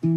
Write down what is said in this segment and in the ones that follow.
Hello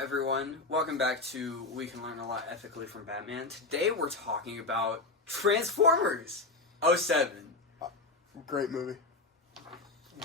everyone, welcome back to We Can Learn a Lot Ethically from Batman. Today we're talking about Transformers '07. Great movie.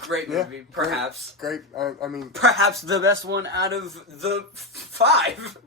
Great movie, perhaps. Great. I mean, perhaps the best one out of the five.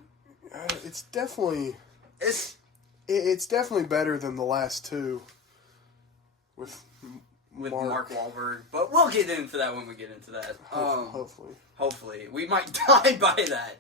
It's definitely It's definitely better than the last two with Mark Wahlberg, but we'll get into that when we get into that. Hopefully, we might die by that,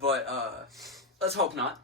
but let's hope not.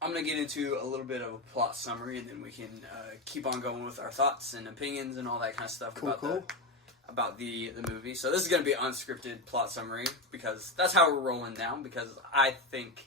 I'm going to get into a little bit of a plot summary, and then we can keep on going with our thoughts and opinions and all that kind of stuff about the movie. So this is going to be an unscripted plot summary, because that's how we're rolling now, because I think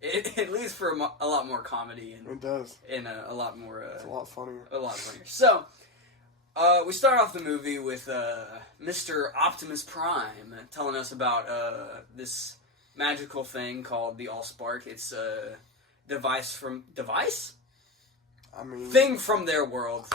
it leads for a lot more comedy. And it does. And a lot more... it's a lot funnier. A lot funnier. So, we start off the movie with Mr. Optimus Prime telling us about this magical thing called the Allspark. It's a device? I mean... thing from their world.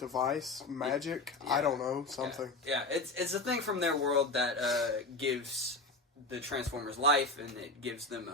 Device? Magic? Yeah. I don't know. Something. Yeah, it's a thing from their world that gives the Transformers life, and it gives them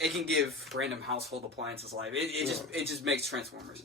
it can give random household appliances life. It just makes Transformers.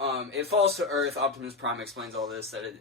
It falls to Earth. Optimus Prime explains all this, that it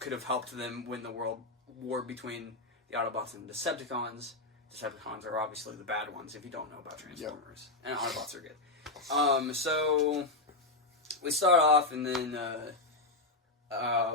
could have helped them win the world war between the Autobots and Decepticons. Decepticons are obviously the bad ones if you don't know about Transformers. Yep. And Autobots are good. So we start off, and then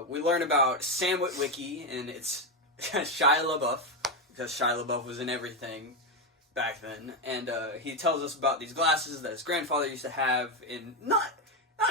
we learn about Sam Witwicky, and it's Shia LaBeouf, because Shia LaBeouf was in everything back then. And he tells us about these glasses that his grandfather used to have, in not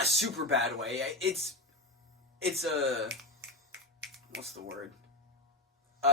a super bad way. It's a... what's the word?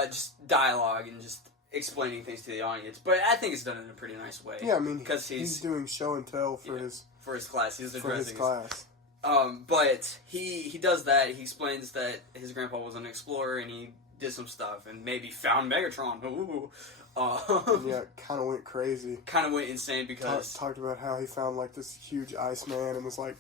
Just dialogue and just explaining things to the audience, but I think it's done in a pretty nice way. Yeah, I mean, because he's doing show and tell for his class. He's for his class. But he does that. He explains that his grandpa was an explorer and he did some stuff and maybe found Megatron. Ooh. Yeah, kind of went crazy. Kind of went insane because talked about how he found like this huge Iceman and was like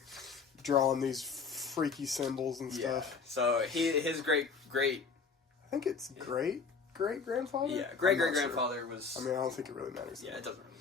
drawing these freaky symbols and stuff. So his great. I think it's great-grandfather? Yeah, great-great-grandfather was... I mean, I don't think it really matters. Yeah, it doesn't really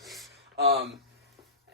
matter.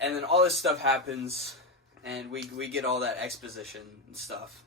And then all this stuff happens, and we get all that exposition and stuff.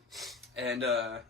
And Shia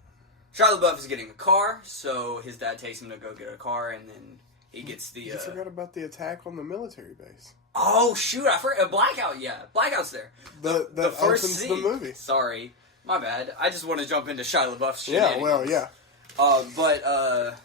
LaBeouf is getting a car, so his dad takes him to go get a car, and then he gets the... You forgot about the attack on the military base. Oh, shoot, I forgot. Blackout, yeah. Blackout's there. The first scene. The movie. Sorry. My bad. I just want to jump into Shia LaBeouf's shit. Yeah, well, yeah. But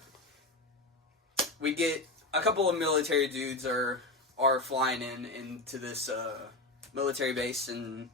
we get a couple of military dudes are flying into this military base, and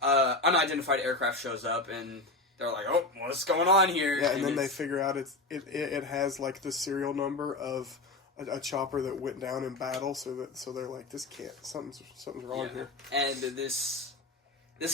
unidentified aircraft shows up, and they're like, "Oh, what's going on here?" Yeah, and then they figure out it has like the serial number of a chopper that went down in battle, so they're like, "This can't. Something's wrong here." And this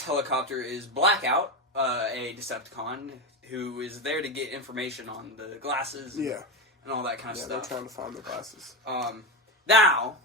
helicopter is Blackout, a Decepticon who is there to get information on the glasses. And all that kind of stuff. Yeah, they're trying to find the glasses. Now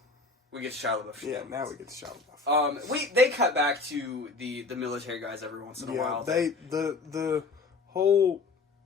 we get to Shia LaBeouf. Yeah, now we get to Shia LaBeouf. They cut back to the military guys every once in a while. The whole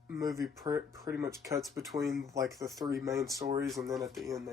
movie pretty much cuts between like the three main stories, and then at the end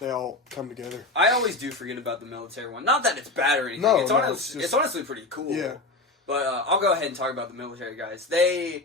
they all come together. I always do forget about the military one. Not that it's bad or anything. No, it's honestly pretty cool. Yeah. But I'll go ahead and talk about the military guys. They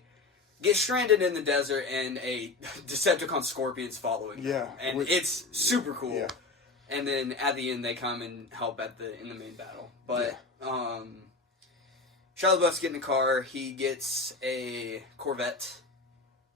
get stranded in the desert, and a Decepticon Scorpion's following them. And it's super cool. Yeah. And then at the end, they come and help in the main battle. But Shia LaBeouf's getting a car. He gets a Corvette,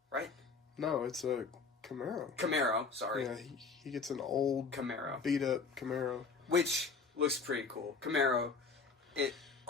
right? No, it's a Camaro. Camaro, sorry. Yeah, he gets an old Camaro, beat up Camaro, which looks pretty cool.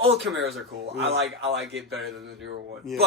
Old Camaros are cool. Yeah. I like it better than the newer one. Yeah.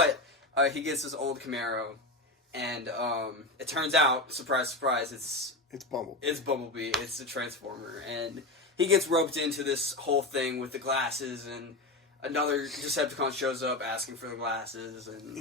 But he gets this old Camaro, and it turns out, surprise, surprise, it's Bumblebee. It's Bumblebee. It's the Transformer, and he gets roped into this whole thing with the glasses, and another Decepticon shows up asking for the glasses, and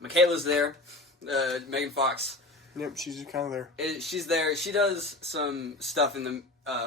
Michaela's there, Megan Fox. Yep, she's just kind of there. She's there. She does some stuff in the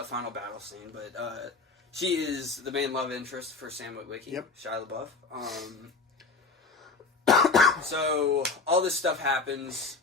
final battle scene, but she is the main love interest for Sam Witwicky. Yep. Shia LaBeouf. So all this stuff happens.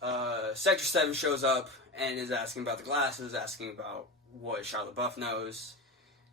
Sector 7 shows up and is asking about the glasses, asking about what Shia LaBeouf knows,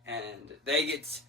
and they get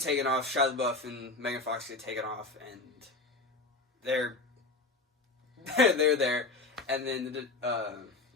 taken off. Shia LaBeouf and Megan Fox get taken off, and they're there. And then the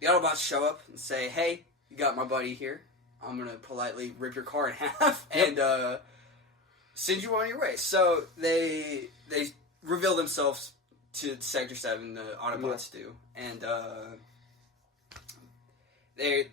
Autobots show up and say, "Hey, you got my buddy here. I'm gonna politely rip your car in half and send you on your way." So they reveal themselves to Sector 7. The Autobots do, and they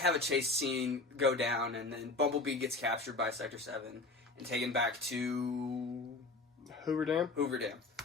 have a chase scene go down, and then Bumblebee gets captured by Sector 7 and taken back to Hoover Dam.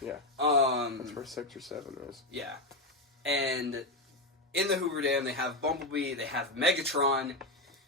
Yeah. That's where Sector 7 is. Yeah. And in the Hoover Dam, they have Bumblebee, they have Megatron,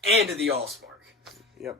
and the Allspark. Yep.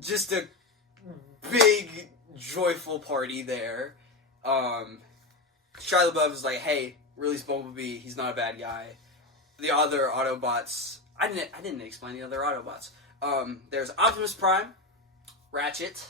Just a big, joyful party there. Shia LaBeouf is like, "Hey, release Bumblebee. He's not a bad guy." The other Autobots... I didn't explain the other Autobots. There's Optimus Prime, Ratchet...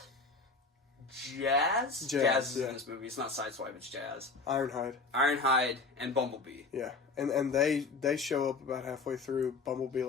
Jazz is in this movie. It's not Sideswipe, it's Jazz. Ironhide, and Bumblebee. Yeah, and they show up about halfway through. Bumblebee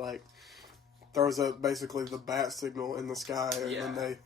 throws up basically the bat signal in the sky, and then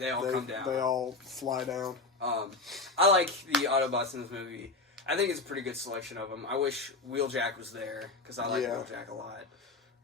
they all come down. They all fly down. I like the Autobots in this movie. I think it's a pretty good selection of them. I wish Wheeljack was there because I like Wheeljack a lot.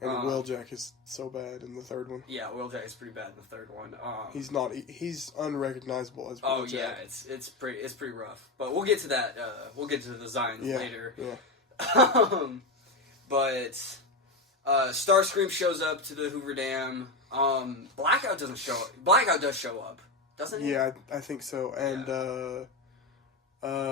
And Wheeljack is so bad in the third one. Yeah, Wheeljack is pretty bad in the third one. He's unrecognizable as Wheeljack. Oh yeah, it's pretty rough. But we'll get to that. We'll get to the designs later. Yeah. But Starscream shows up to the Hoover Dam. Blackout doesn't show up. Blackout does show up, doesn't he? Yeah, I think so. And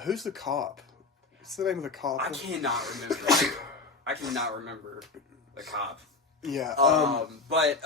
who's the cop? What's the name of the cop? I cannot remember the cop. Yeah. But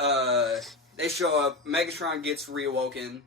they show up. Megatron gets woken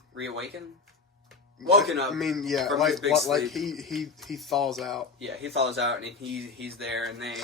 up. I mean, yeah, from like his big sleep. he thaws out. Yeah, he thaws out, and he's there, and they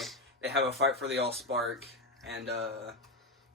have a fight for the Allspark, and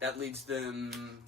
that leads them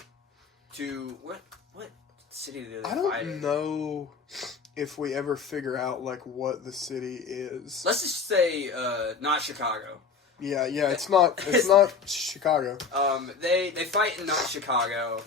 to what city do they fight? I don't know if we ever figure out what the city is. Let's just say not Chicago. Yeah, it's not Chicago. They fight in not Chicago,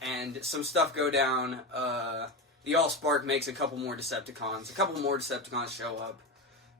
and some stuff go down. The Allspark makes a couple more Decepticons. A couple more Decepticons show up,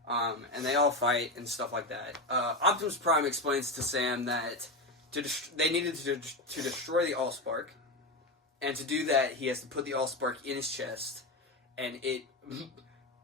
and they all fight and stuff like that. Optimus Prime explains to Sam that they needed to destroy the Allspark, and to do that, he has to put the Allspark in his chest, and it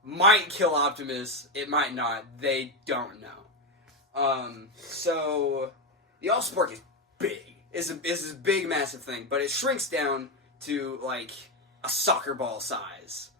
might kill Optimus. It might not. They don't know. So the Allspark is big. It's a big, massive thing, but it shrinks down to a soccer ball size.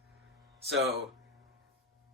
So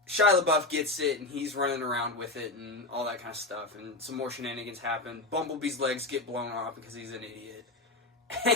Shia LaBeouf gets it, and he's running around with it, and all that kind of stuff. And some more shenanigans happen. Bumblebee's legs get blown off because he's an idiot,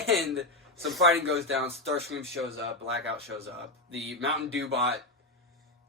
and some fighting goes down. Starscream shows up. Blackout shows up. The Mountain Dew bot.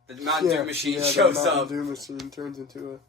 The Mountain Dew machine shows up. The Mountain Dew machine turns into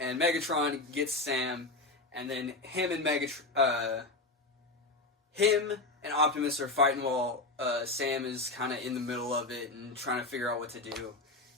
and Megatron gets Sam, and then him and Optimus are fighting while Sam is kind of in the middle of it and trying to figure out what to do.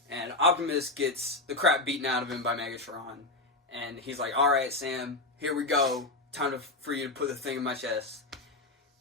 And Optimus gets the crap beaten out of him by Megatron, and he's like, "All right, Sam, here we go. Time for you to put the thing in my chest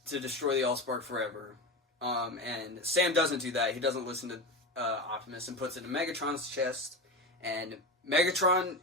to destroy the Allspark forever." And Sam doesn't do that. He doesn't listen to Optimus and puts it in Megatron's chest. And Megatron,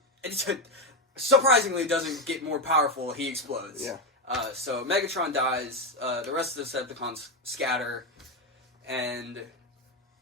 surprisingly, doesn't get more powerful. He explodes. Yeah. So Megatron dies. The rest of the Decepticons scatter. And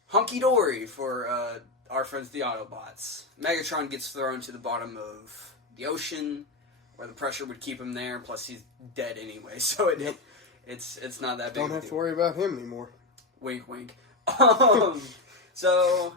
hunky-dory for our friends the Autobots. Megatron gets thrown to the bottom of the ocean, where the pressure would keep him there. Plus, he's dead anyway, so it's not that big. Don't have to worry about him anymore. Wink, wink. So,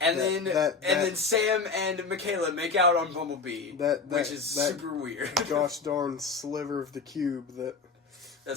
then Sam and Michaela make out on Bumblebee, which is super weird. Gosh darn sliver of the cube that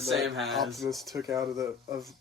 Sam has. Optimus took out of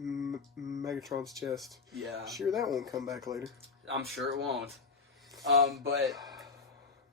Megatron's chest. Yeah. Sure, that won't come back later. I'm sure it won't. But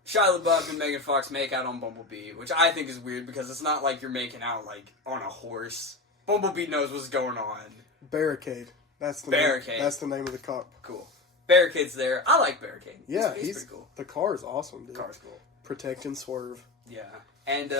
Shia LaBeouf and Megan Fox make out on Bumblebee, which I think is weird because it's not like you're making out like on a horse. Bumblebee knows what's going on. Barricade. That's the Barricade. Name. That's the name of the cop. Cool. Barricade's there. I like Barricade. Yeah, he's pretty cool. The car is awesome, dude. The car's cool. Protect and swerve. Yeah. And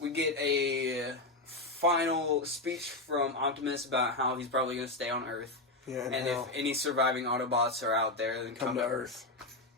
we get a final speech from Optimus about how he's probably going to stay on Earth. Yeah, and if any surviving Autobots are out there, then come to Earth.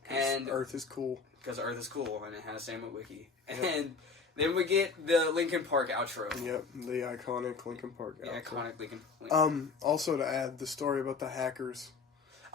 And Earth is cool. Because Earth is cool, and it has Sam Witwicky. And then we get the Linkin Park outro. Yep, the iconic Linkin Park outro. The iconic Linkin. Also to add, the story about the hackers.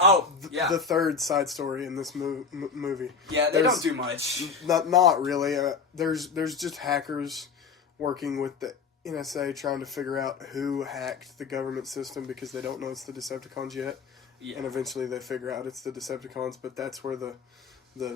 Oh, yeah. The third side story in this movie. Yeah, they don't do much. Not really. There's just hackers working with the NSA trying to figure out who hacked the government system because they don't know it's the Decepticons yet. Yeah. And eventually they figure out it's the Decepticons, but that's where the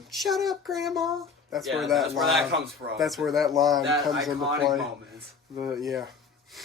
"Shut up, Grandma." That's where that comes from. That's where that line comes into play. Moment.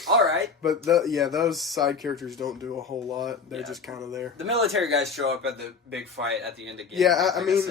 All right. But those side characters don't do a whole lot. They're just kind of there. The military guys show up at the big fight at the end again. Yeah, I mean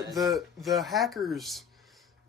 the hackers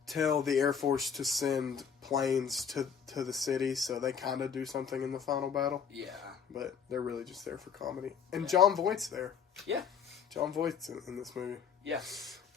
tell the Air Force to send planes to the city, so they kind of do something in the final battle. Yeah. But they're really just there for comedy. And John Voight's there. Yeah. John Voight's in this movie. Yeah.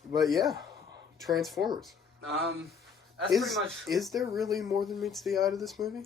But yeah, Transformers. That's pretty much. Is there really more than meets the eye to this movie?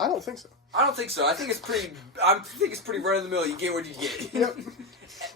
I don't think so. I don't think so. I think it's pretty. I think it's pretty run of the mill. You get what you get. Yep.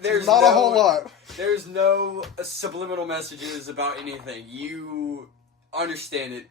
There's not a whole lot. There's no subliminal messages about anything. You understand it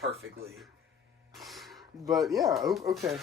perfectly. But yeah, okay.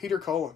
Peter Cullen.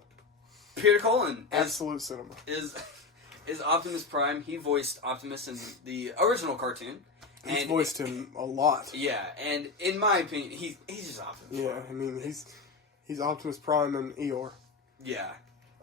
Peter Cullen, absolute cinema, is Optimus Prime. He voiced Optimus in the original cartoon. He's voiced him a lot. Yeah, and in my opinion, he's just Optimus Prime. Yeah, I mean, he's Optimus Prime and Eeyore. Yeah,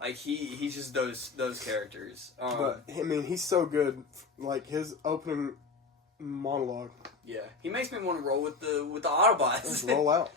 like he's just those characters. But I mean, he's so good. Like his opening monologue. Yeah, he makes me want to roll with the Autobots. Let's roll out.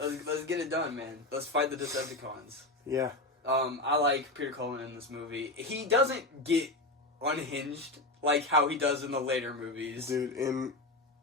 Let's get it done, man. Let's fight the Decepticons. Yeah. I like Peter Cullen in this movie. He doesn't get unhinged like how he does in the later movies. Dude, in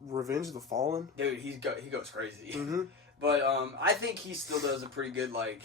Revenge of the Fallen? Dude, he goes crazy. Mm-hmm. But I think he still does a pretty good, like...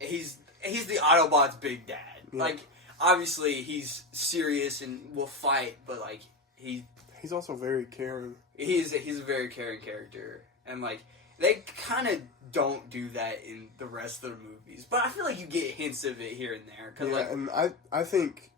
He's the Autobots' big dad. Yeah. Like, obviously, he's serious and will fight, but, like, he's also very caring. He's a very caring character. And, like, they kind of don't do that in the rest of the movies. But I feel like you get hints of it here and there. Cause, yeah, and I think...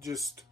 just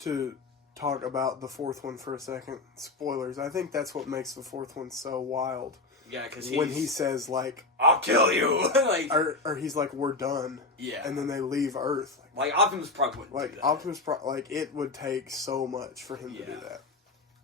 to talk about the fourth one for a second, spoilers, I think that's what makes the fourth one so wild. Yeah, because when he says, like... I'll kill you! Like, or he's like, we're done. Yeah. And then they leave Earth. Like Optimus Prime wouldn't do that. Optimus Prime, like, it would take so much for him to do that.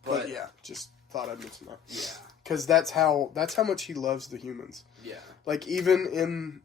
But yeah, just thought I'd mention that. Yeah. Because that's how much he loves the humans. Yeah. Like, even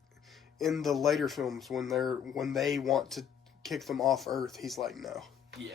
in the later films, when they want to kick them off Earth, he's like, no. Yeah.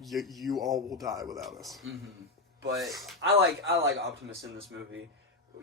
You all will die without us. Mm-hmm. But I like Optimus in this movie.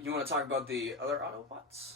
You want to talk about the other Autobots?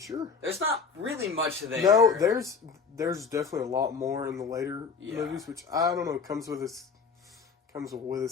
Sure. There's not really much there. No, there's definitely a lot more in the later movies, which I don't know comes with its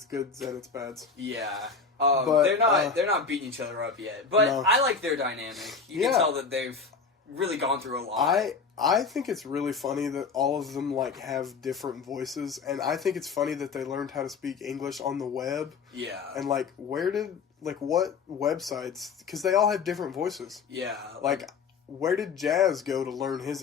goods and its bads. Yeah. But they're not beating each other up yet. But no. I like their dynamic. You can tell that they've really gone through a lot. I think it's really funny that all of them like have different voices, and I think it's funny that they learned how to speak English on the web. Yeah. And like, what websites? Because they all have different voices. Yeah. Like, where did Jazz go to learn his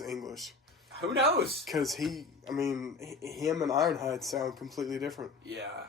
English? Who knows? Because him and Ironhide sound completely different. Yeah.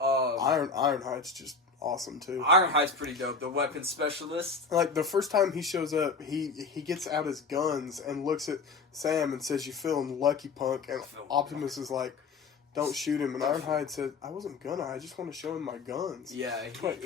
Ironhide's just awesome too. Ironhide's pretty dope. The weapons specialist. Like the first time he shows up, he gets out his guns and looks at Sam and says, "You feeling lucky, punk?" And Optimus is like, "Don't shoot him." And Ironhide said, "I wasn't gonna. I just want to show him my guns." Yeah,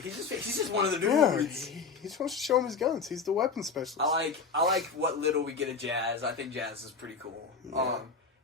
he's just one of the dudes. Yeah, he just wants to show him his guns. He's the weapons specialist. I like what little we get of Jazz. I think Jazz is pretty cool. Yeah.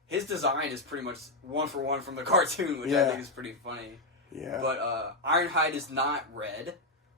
His design is pretty much one for one from the cartoon, which I think is pretty funny. Yeah. But Ironhide is not red.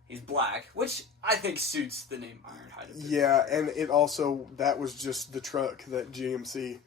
He's black, which I think suits the name Ironhide. Yeah, and it also, that was just the truck that GMC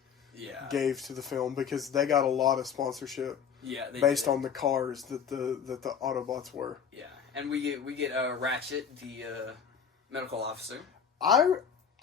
gave to the film, because they got a lot of sponsorship. Yeah, based on the cars that the Autobots were. Yeah, and we get Ratchet, the medical officer. I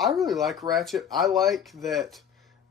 really like Ratchet. I like that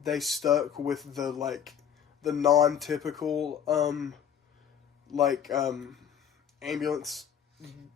they stuck with the non-typical ambulance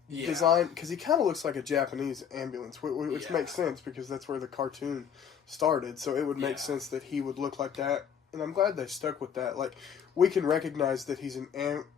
design, because he kind of looks like a Japanese ambulance, which makes sense because that's where the cartoon started. So it would make sense that he would look like that, and I'm glad they stuck with that. Like, we can recognize that he's an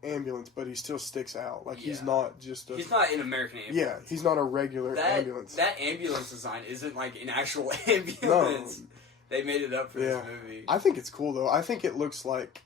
ambulance, but he still sticks out. Like, he's not just he's not an American ambulance. Yeah, he's not a regular ambulance. That ambulance design isn't like an actual ambulance. No. They made it up for this movie. I think it's cool, though. I think it looks like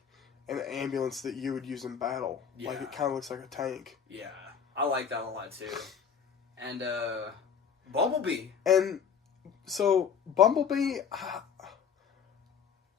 an ambulance that you would use in battle. Yeah. Like, it kind of looks like a tank. Yeah, I like that a lot, too. And, Bumblebee. And, so, Bumblebee,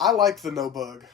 I like the no bug.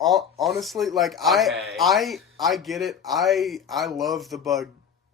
Honestly, like, I get it. I love the bug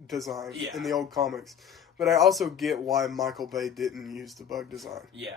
design in the old comics. But I also get why Micheal Bay didn't use the bug design. Yeah.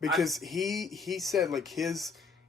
Because he said, like,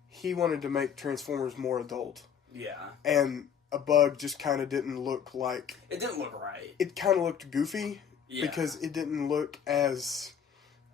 he wanted to make Transformers more adult. Yeah. And a bug just kind of didn't look like... It didn't look right. It kind of looked goofy. Yeah. Because it didn't look as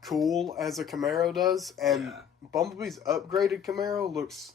cool as a Camaro does. And Bumblebee's upgraded Camaro looks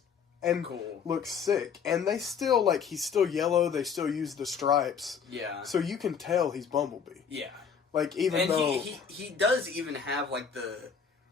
sick. And they still, like, he's still yellow. They still use the stripes. Yeah. So you can tell he's Bumblebee. Yeah. Like, even though... He does even have, like,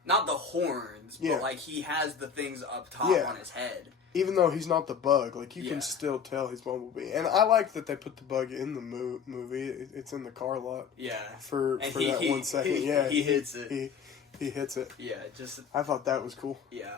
not the horns, but, like, he has the things up top on his head. Even though he's not the bug, like, you can still tell he's Bumblebee. And I like that they put the bug in the movie. It's in the car lot. Yeah. For that 1 second. He hits it. He hits it. Yeah, just... I thought that was cool. Yeah.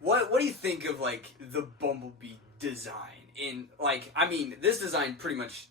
What do you think of, like, the Bumblebee design? In, like, I mean, this design pretty much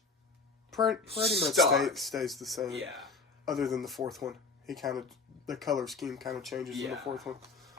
stays the same. Yeah. Other than the fourth one. The color scheme kind of changes in the fourth one.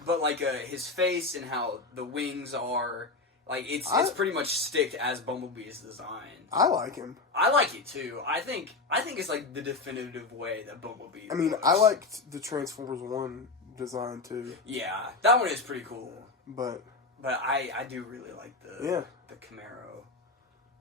But, like, his face and how the wings are, like, it's pretty much sticked as Bumblebee's design. I like him. I like it, too. I think it's, like, the definitive way that Bumblebee looks. I liked the Transformers 1 design, too. Yeah, that one is pretty cool. But I do really like the Camaro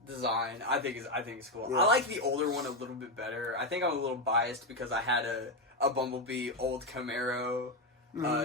design. I think it's cool. Yeah. I like the older one a little bit better. I think I'm a little biased because I had a Bumblebee old Camaro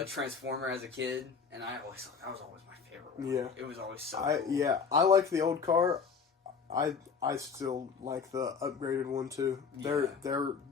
Transformer as a kid, and I always thought that was always my favorite one. Yeah. It was always so cool. Yeah, I like the old car. I still like the upgraded one too. They're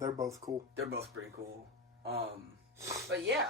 both cool. They're both pretty cool. But yeah.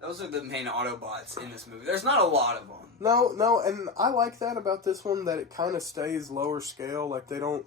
Those are the main Autobots in this movie. There's not a lot of them. No, and I like that about this one, that it kind of stays lower scale. Like, they don't...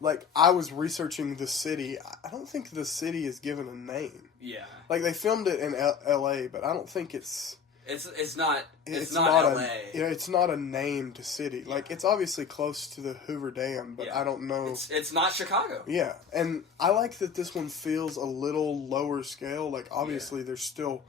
Like, I was researching the city. I don't think the city is given a name. Yeah. Like, they filmed it in L.A., but I don't think it's... It's not L.A. It's not a named city. Yeah. Like, it's obviously close to the Hoover Dam, but I don't know... It's not Chicago. Yeah, and I like that this one feels a little lower scale. Like, obviously, there's still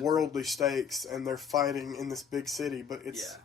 worldly stakes, and they're fighting in this big city, but it's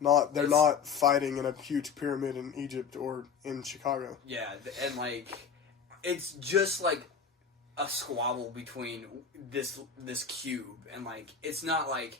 not. They're not fighting in a huge pyramid in Egypt or in Chicago. Yeah, and like it's just like a squabble between this cube, and like it's not like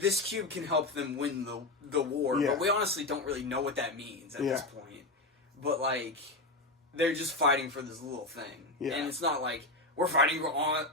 this cube can help them win the war, but we honestly don't really know what that means at this point. But like they're just fighting for this little thing, and it's not like. We're fighting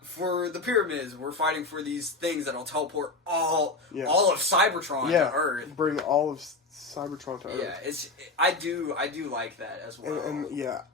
for the pyramids. We're fighting for these things that'll teleport all of Cybertron to Earth. Bring all of Cybertron to Earth. Yeah, I do like that as well. And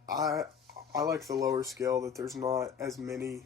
I like the lower scale, that there's not as many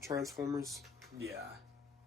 Transformers. Yeah.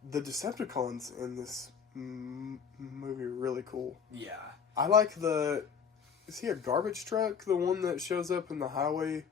The Decepticons in this movie are really cool. Yeah. I like is he a garbage truck? The one that shows up in the highway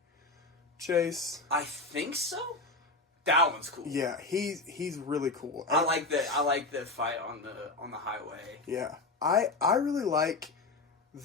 chase? I think so. That one's cool. Yeah, he's really cool. I like the fight on the highway. Yeah. I really like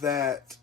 that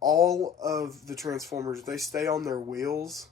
all of the Transformers, they stay on their wheels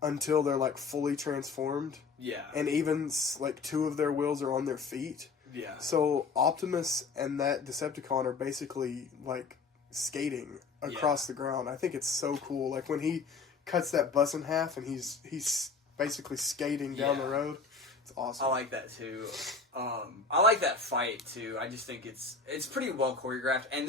until they're like fully transformed. Yeah. And even like 2 of their wheels are on their feet. Yeah. So Optimus and that Decepticon are basically like skating across the ground. I think it's so cool. Like when he cuts that bus in half and he's basically skating down the road. It's awesome. I like that too. I like that fight too. I just think it's pretty well choreographed, and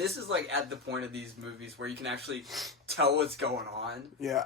this is like at the point of these movies where you can actually tell what's going on. Yeah,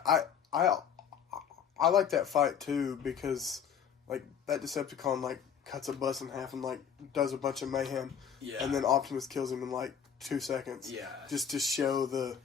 I like that fight too because like that Decepticon like cuts a bus in half and like does a bunch of mayhem. Yeah. And then Optimus kills him in like 2 seconds. Yeah. Just to show the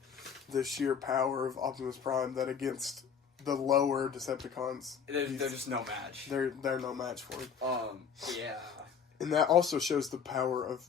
sheer power of Optimus Prime that against the lower Decepticons, they're just no match. They're no match for him. Yeah. And that also shows the power of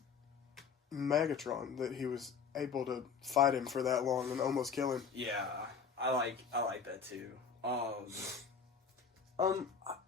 Megatron, that he was able to fight him for that long and almost kill him. Yeah. I like that too.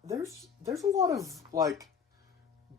There's a lot of like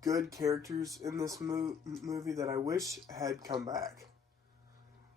good characters in this movie that I wish had come back.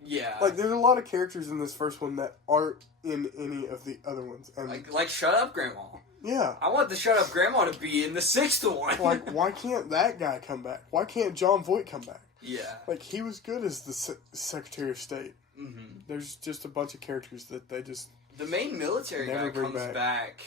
Yeah. Like, there's a lot of characters in this first one that aren't in any of the other ones. And like Shut Up Grandma. Yeah. I want the Shut Up Grandma to be in the 6th one. Like, why can't that guy come back? Why can't John Voight come back? Yeah. Like, he was good as the Secretary of State. Mm-hmm. There's just a bunch of characters that they just... The main military guy comes back.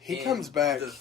He comes back. The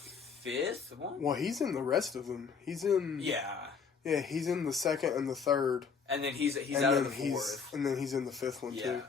5th one? Well, he's in the rest of them. He's in... Yeah. Yeah, he's in the 2nd and the 3rd. And then he's out of the 4th. And then he's in the 5th one, too. God,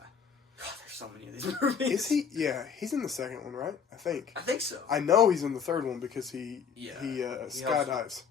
there's so many of these movies. Is he? Yeah, he's in the 2nd one, right? I think so. I know he's in the 3rd one because he skydives.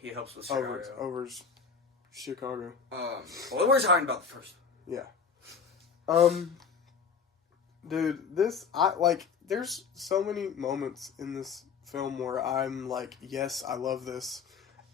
He helps with Chicago. Over Chicago. Well, we're talking about the 1st. Yeah. Dude, there's so many moments in this film where I'm like, yes, I love this.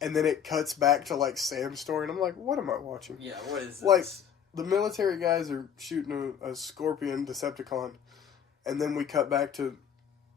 And then it cuts back to, like, Sam's story, and I'm like, what am I watching? Yeah, what is this? Like, the military guys are shooting a Scorpion Decepticon, and then we cut back to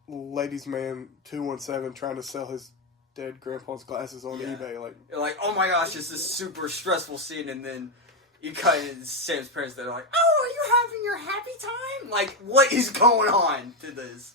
Ladies Man 217 trying to sell his dead grandpa's glasses on eBay. Like, oh my gosh, it's this super stressful scene, and then you cut in Sam's parents that are like, oh, are you having your happy time? Like, what is going on to this?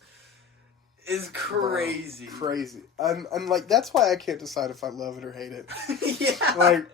Is crazy. Bro, crazy. I'm like, that's why I can't decide if I love it or hate it. Yeah. Like,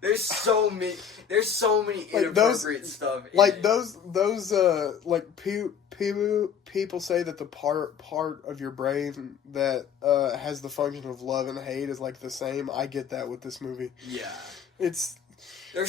there's so many inappropriate stuff. Like those like people say that the part of your brain that has the function of love and hate is like the same. I get that with this movie. Yeah. There's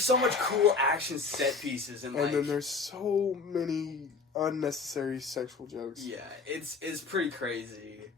so much cool action set pieces and then there's so many unnecessary sexual jokes. Yeah, it's pretty crazy.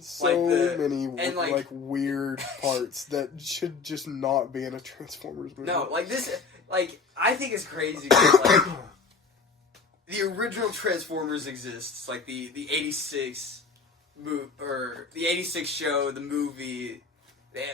So many like weird parts that should just not be in a Transformers movie. No, like this, like I think it's crazy because like the original Transformers exists, like the '86 or the '86 show, the movie,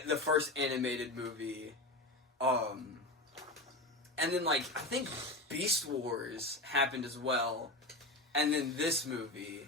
the first animated movie, and then like I think Beast Wars happened as well, and then this movie.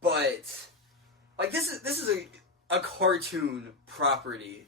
But like this is a cartoon property,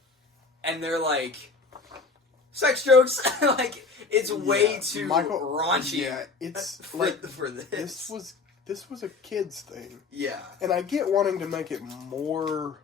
and they're like sex jokes. Like it's way too raunchy. Yeah, it's for this. This was a kids thing. Yeah, and I get wanting to make it more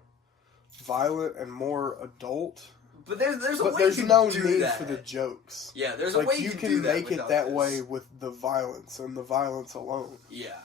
violent and more adult. But there's no need for the jokes. Yeah, there's a way you can make it that way with the violence and the violence alone. Yeah.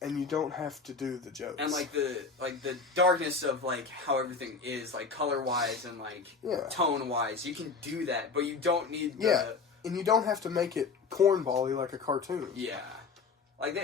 And you don't have to do the jokes. And like the darkness of like how everything is, like color wise and like tone wise, you can do that, but you don't need and you don't have to make it cornbally like a cartoon. Yeah. Like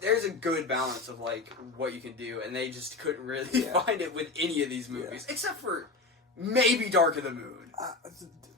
there's a good balance of like what you can do, and they just couldn't really find it with any of these movies, except for maybe Dark of the Moon.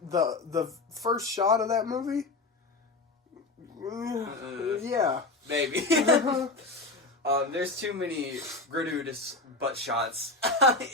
The first shot of that movie? Yeah. Maybe. There's too many gratuitous butt shots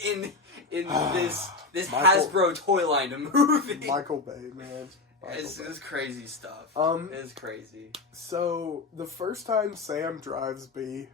in this Hasbro toy line movie. Micheal Bay, man. It's crazy stuff. It's crazy. So the first time Sam drives B,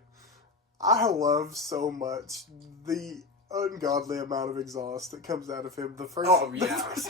I love so much the ungodly amount of exhaust that comes out of him. The first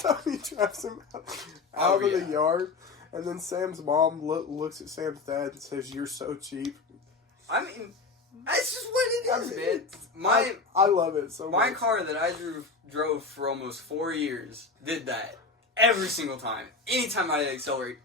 time he drives him out of the yard. And then Sam's mom looks at Sam's dad and says, "You're so cheap." I mean, that's just what it is, man. I love it so much. My car that I drove for almost 4 years did that every single time. Anytime I accelerate,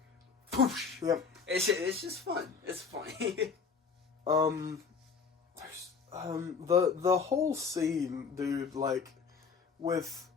poosh. Yep. It's just fun. It's funny. The whole scene, dude, like with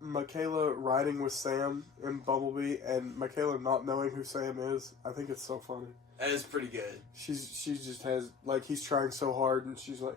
Michaela riding with Sam in Bumblebee and Michaela not knowing who Sam is, I think it's so funny. That is pretty good. She just has, like, he's trying so hard and she's like,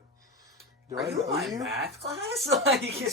Are you in my math class? Like, she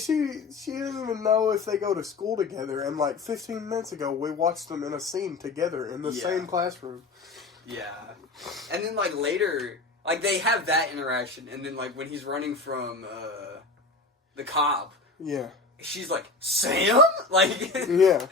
doesn't even know if they go to school together, and like 15 minutes ago we watched them in a scene together in the same classroom. Yeah. And then like later, like they have that interaction, and then like when he's running from the cop, she's like, Sam? Like, yeah.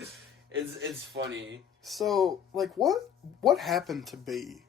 It's funny. So, like, what happened to B?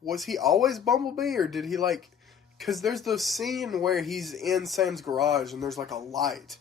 Was he always Bumblebee, or did he, like... Because there's the scene where he's in Sam's garage, and there's, like, a light.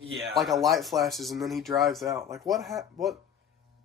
Yeah. Like, a light flashes, and then he drives out. Like, what...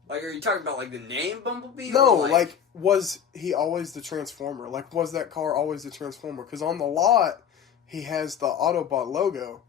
Like, are you talking about, like, the name Bumblebee? No, like, was he always the Transformer? Like, was that car always the Transformer? Because on the lot, he has the Autobot logo.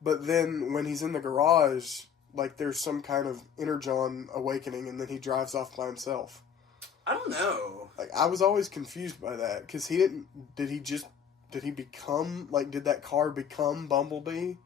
But then, when he's in the garage... Like, there's some kind of Energon awakening, and then he drives off by himself. I don't know. Like, I was always confused by that, because he didn't... Did he become... Like, did that car become Bumblebee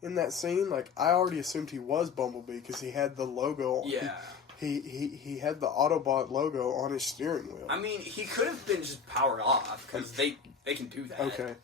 in that scene? Like, I already assumed he was Bumblebee, because he had the logo... Yeah. He had the Autobot logo on his steering wheel. I mean, he could have been just powered off, because they can do that. Okay.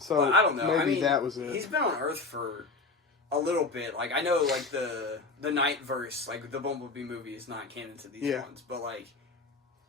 So, I don't know. Maybe that was it. He's been on Earth for... a little bit. Like, I know, like, the Night verse, like, the Bumblebee movie is not canon to these ones, but, like,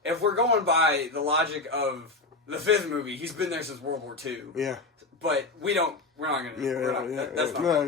if we're going by the logic of the 5th movie, he's been there since World War II. Yeah. But we're not gonna, that's not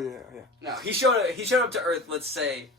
No, he showed up to Earth, let's say,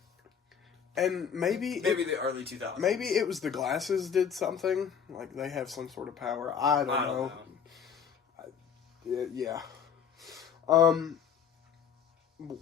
and maybe the early 2000s. Maybe it was the glasses did something, like, they have some sort of power. I don't know. Yeah.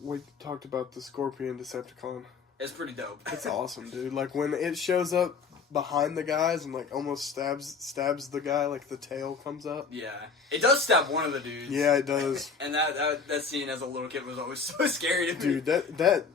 We talked about the Scorpion Decepticon. It's pretty dope. It's awesome, dude. Like, when it shows up behind the guys and, like, almost stabs the guy, like, the tail comes up. Yeah. It does stab one of the dudes. Yeah, it does. And that scene as a little kid was always so scary to me. Dude, that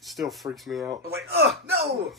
still freaks me out. I'm like, ugh, no!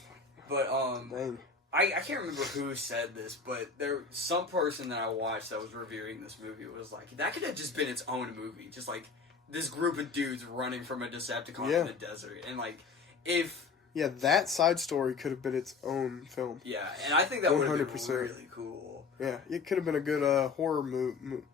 But, Dang. I can't remember who said this, but some person that I watched that was reviewing this movie was like, that could have just been its own movie. Just, like, this group of dudes running from a Decepticon in the desert. And, like, if... Yeah, that side story could have been its own film. Yeah, and I think that would have been really cool. Yeah, it could have been a good horror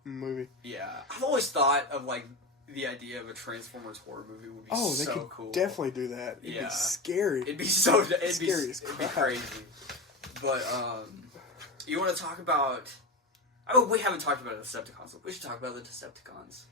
movie. Yeah. I've always thought of, like, the idea of a Transformers horror movie would be so cool. Oh, they could definitely do that. It'd be scary. It'd be so... It'd scary be, as crap. It'd be crazy. But, you want to talk about... Oh, we haven't talked about the Decepticons. We should talk about the Decepticons.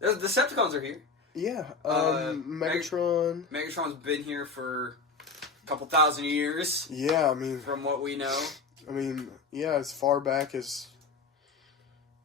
The Decepticons are here. Yeah. Megatron. Megatron's been here for a couple thousand years. Yeah, I mean... From what we know. I mean, yeah, as far back as...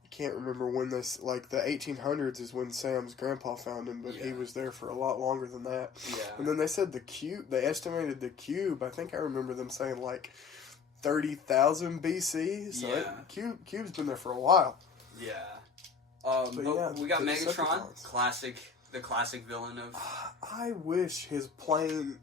I can't remember when this... Like, the 1800s is when Sam's grandpa found him, but he was there for a lot longer than that. Yeah. And then they said the cube... They estimated the cube. I think I remember them saying, like, 30,000 BC. So cube's been there for a while. Yeah. But we got Megatron, the classic villain of... I wish his plane...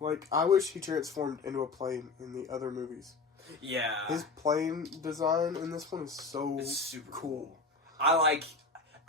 like, I wish he transformed into a plane in the other movies. Yeah. His plane design in this one is it's super cool. I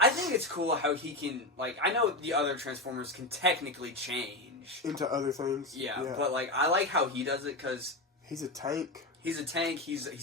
think it's cool how he can, like, I know the other Transformers can technically change. Into other things. Yeah. But, like, I like how he does it because... He's a tank. He's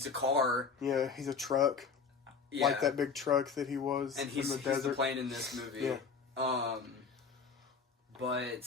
a car. Yeah, he's a truck. Yeah. Like that big truck that he was in the desert. He's the plane in this movie. Yeah. But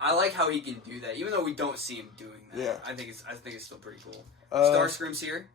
I like how he can do that, even though we don't see him doing that. Yeah. I think it's still pretty cool. Starscream's here.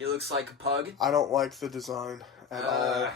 He looks like a pug. I don't like the design at all.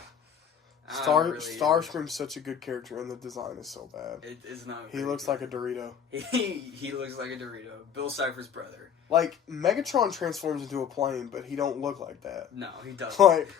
Starscream's such a good character, and the design is so bad. It is not. He looks like a Dorito. He looks like a Dorito. Bill Cipher's brother. Like, Megatron transforms into a plane, but he don't look like that. No, he doesn't. Like,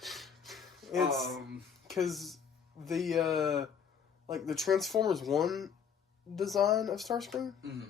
it's... Because the Transformers 1 design of Starscream? Mm-hmm.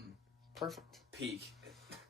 Perfect. Peak.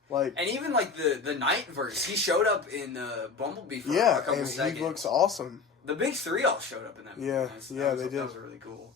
Like, and even, like, the Night verse, he showed up in Bumblebee for a couple seconds. Yeah, he looks awesome. The big three all showed up in that movie. Yeah, they did. That was really cool.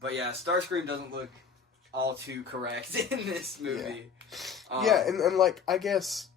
But yeah, Starscream doesn't look all too correct in this movie. And like, I guess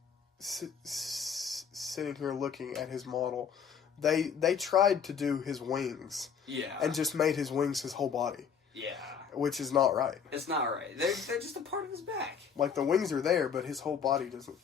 sitting here looking at his model, they tried to do his wings. Yeah. And just made his wings his whole body. Yeah. Which is not right. It's not right. They're just a part of his back. Like, the wings are there, but his whole body doesn't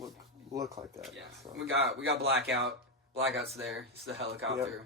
look like that. Yeah. So. We got Blackout. Blackout's there. It's the helicopter.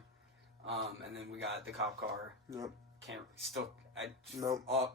Yep. And then we got the cop car. Yep.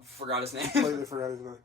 Forgot his name. Completely forgot his name.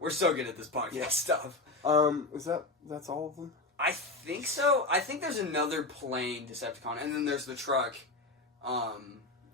We're so good at this podcast stuff. That's all of them? I think so. I think there's another plane Decepticon, and then there's the truck,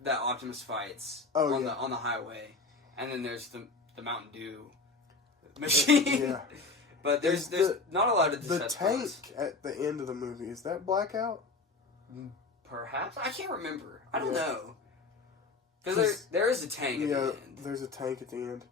that Optimus fights on the highway, and then there's the Mountain Dew machine. Yeah. But there's not a lot of Decepticons. The tank at the end of the movie, is that Blackout? Perhaps? I can't remember. I don't know. Because there is a tank at the end. There's a tank at the end.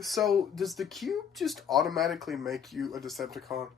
So does the cube just automatically make you a Decepticon?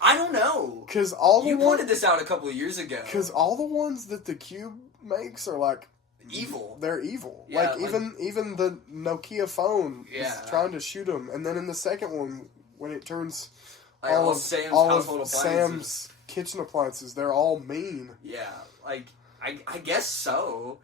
I don't know. Because you pointed this out a couple of years ago. Because all the ones that the cube makes are like evil. They're evil. Yeah, even the Nokia phone is trying to shoot him, and then in the second one, when it turns all of Sam's kitchen appliances, they're all mean. Yeah, like I guess so.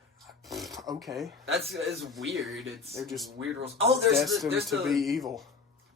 Okay. That's weird. They're just weird rules. Oh, there's to be evil.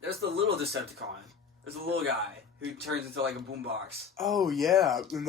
There's the little Decepticon. There's a little guy who turns into like a boombox. Oh yeah, and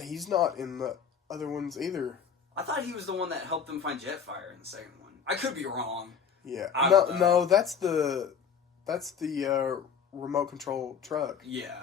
he's not in the other ones either. I thought he was the one that helped them find Jetfire in the second one. I could be wrong. Yeah. No, that's the remote control truck. Yeah.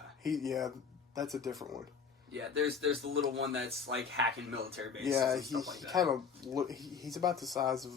That's a different one. Yeah, there's the little one that's like hacking military bases. Yeah, and stuff like that. Kind of he's about the size of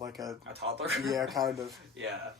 like a toddler. Yeah, kind of. Yeah.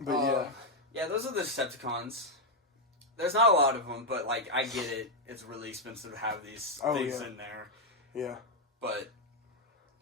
But yeah, those are the Decepticons. There's not a lot of them, but like I get it. It's really expensive to have these things in there. Yeah. But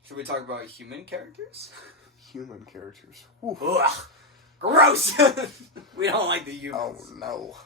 should we talk about human characters? Human characters. Ugh, gross. We don't like the humans. Oh no.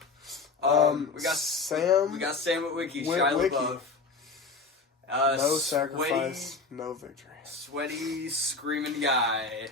We got Sam. We got Sam Witwicky, Shia LaBeouf. No sacrifice, no victory. Sweaty, screaming guy,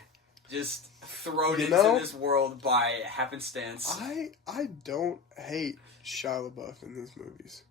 just thrown into this world by happenstance. I don't hate Shia LaBeouf in these movies.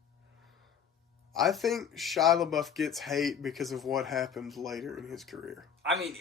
I think Shia LaBeouf gets hate because of what happened later in his career. I mean,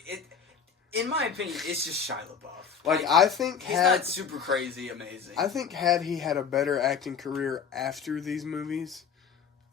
in my opinion, it's just Shia LaBeouf. Like I think he's not super crazy amazing. I think had he had a better acting career after these movies,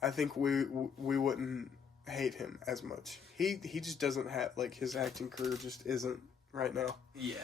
I think we wouldn't hate him as much. He just doesn't have, like, his acting career just isn't right now. Yeah.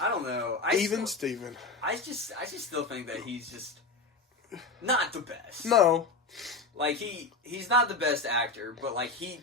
I don't know. Steven. I just still think that he's just not the best. No. Like he's not the best actor, but like he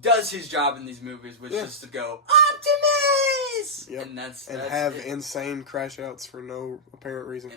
does his job in these movies, which is to go Optimus, yep. and have insane crash outs for no apparent reason.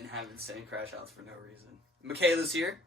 Michaela's here.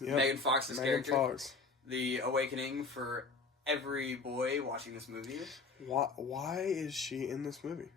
Yep. Megan Fox's character. Fox. The awakening for every boy watching this movie. Why is she in this movie?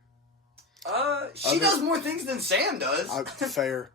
She does more things than Sam does. Fair.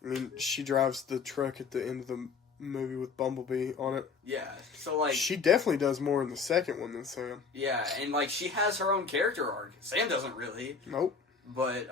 I mean, she drives the truck at the end of the movie with Bumblebee on it. Yeah, so like she definitely does more in the second one than Sam. Yeah, and like she has her own character arc. Sam doesn't really. Nope. But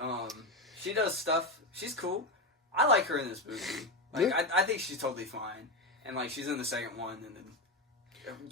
she does stuff. She's cool. I like her in this movie. Like I think she's totally fine. And like she's in the second one, and then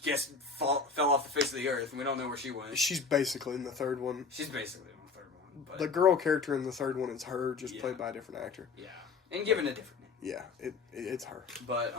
just fell off the face of the earth, and we don't know where she went. She's basically in the third one. She's basically in the third one. But the girl character in the third one is her, just played by a different actor. Yeah, and given a different name. Yeah, it's her. But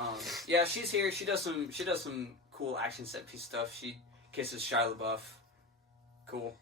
yeah, she's here. She does some cool action set piece stuff. She kisses Shia LaBeouf. Cool.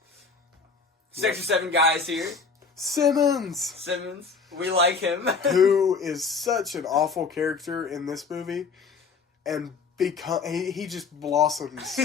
6 or 7 guys here. Simmons. We like him. Who is such an awful character in this movie, and he just blossoms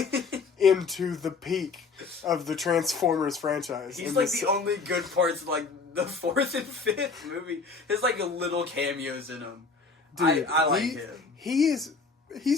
into the peak of the Transformers franchise. He's like the only good parts of like the 4th and 5th movie. There's like a little cameos in him. Dude, I like him. He's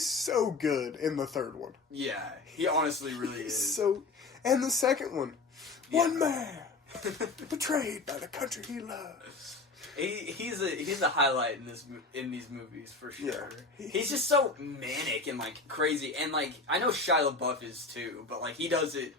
so good in the third one. Yeah, he honestly really is. And the second one, one man betrayed by the country he loves. He's a highlight in these movies for sure. Yeah. He's just so manic and like crazy, and like I know Shia LaBeouf is too, but like he does it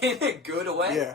in a good way. Yeah.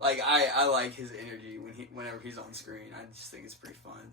Like I like his energy whenever he's on screen. I just think it's pretty fun.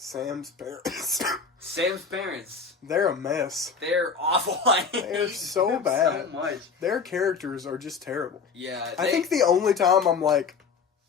Sam's parents. Sam's parents. They're a mess. They're awful. They're so bad. So much. Their characters are just terrible. Yeah. I think the only time I'm like,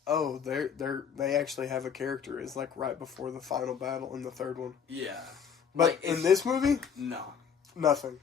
oh, they actually have a character is like right before the final battle in the third one. Yeah. But like, in this movie, no. Nothing.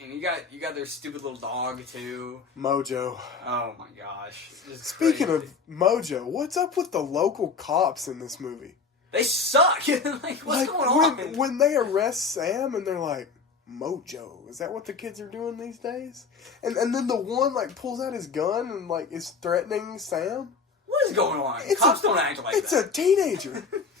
And you got their stupid little dog too. Mojo. Oh my gosh. Speaking of Mojo, what's up with the local cops in this movie? They suck. Like, what's going on? When they arrest Sam and they're like, Mojo, is that what the kids are doing these days? And then the one like pulls out his gun and like is threatening Sam. What is going on? Cops don't act like that. It's a teenager.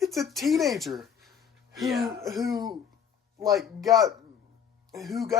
It's a teenager who got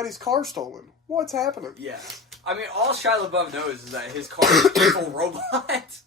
his car stolen. What's happening? Yeah. I mean, all Shia LaBeouf knows is that his car is a evil robot.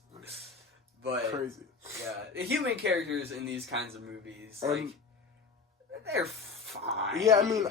But crazy. Yeah, the human characters in these kinds of movies, like, they're fine. Yeah, I mean,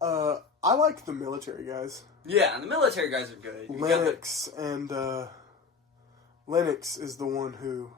I like the military guys. Yeah, the military guys are good. Lennox Lennox is the one who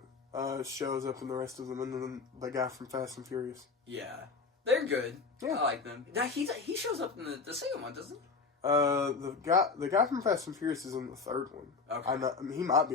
shows up in the rest of them, and then the guy from Fast and Furious. Yeah, they're good. Yeah. I like them. He shows up in the second one, doesn't he? The guy from Fast and Furious is in the third one. Okay. I mean, he might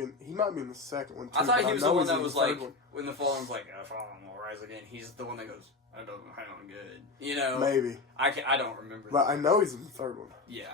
be in the second one too. I thought he was the one that was like when the fallen's like, fallen will rise again. He's the one that goes, I don't good. You know, maybe I don't remember. But I know he's in the third one. Yeah.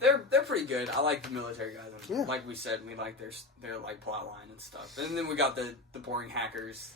They're pretty good. I like the military guys. And like we said, we like their like plot line and stuff. And then we got the boring hackers.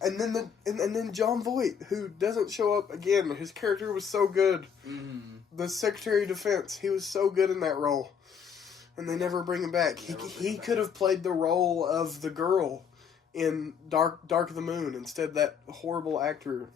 And then John Voight, who doesn't show up again. His character was so good. Mm-hmm. The Secretary of Defense, he was so good in that role, and they never bring him back. He could have played the role of the girl in Dark of the Moon. Instead, that horrible actor.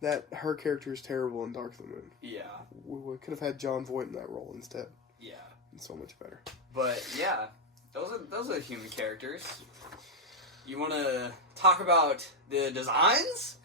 That her character is terrible in Dark of the Moon. Yeah. We could have had John Voight in that role instead. Yeah. And so much better. But yeah, those are human characters. You want to talk about the designs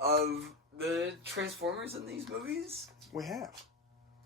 of the Transformers in these movies? We have.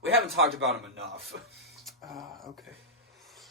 We haven't talked about them enough. Okay.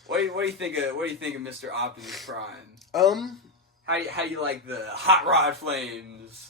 What do you think of Mr. Optimus Prime? How do you like the hot rod flames?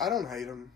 I don't hate him.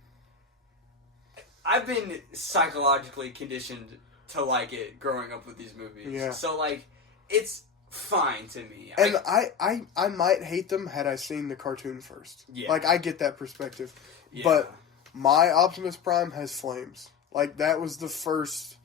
I've been psychologically conditioned to like it growing up with these movies. Yeah. So like, it's fine to me. And I might hate them had I seen the cartoon first. Yeah. Like, I get that perspective. Yeah. But my Optimus Prime has flames. Like, that was the first...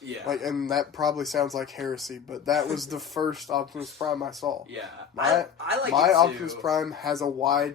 Yeah. Like, and that probably sounds like heresy, but that was the first Optimus Prime I saw. Yeah. I like my Optimus Prime has a wide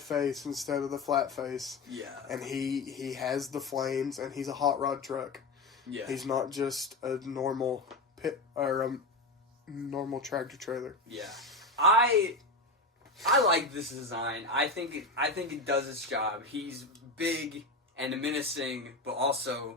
face instead of the flat face. Yeah. And he has the flames, and he's a hot rod truck. Yeah. He's not just a normal pit or a normal tractor trailer. Yeah. I like this design. I think it does its job. He's big and menacing, but also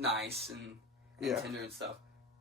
nice and tender and stuff.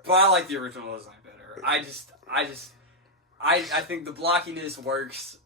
But I like the original design better. I think the blockiness works.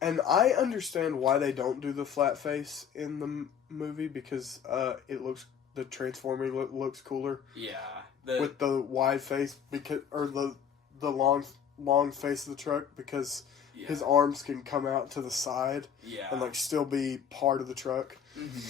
And I understand why they don't do the flat face in the movie, because the transforming looks cooler. Yeah, with the wide face the long face of the truck, because his arms can come out to the side and like still be part of the truck. Mm-hmm.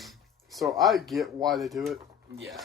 So I get why they do it. Yeah.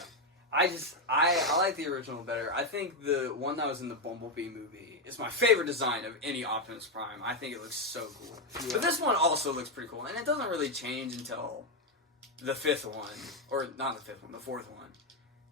I like the original better. I think the one that was in the Bumblebee movie is my favorite design of any Optimus Prime. I think it looks so cool. Yeah. But this one also looks pretty cool. And it doesn't really change until the fifth one. Or not the fifth one, the fourth one.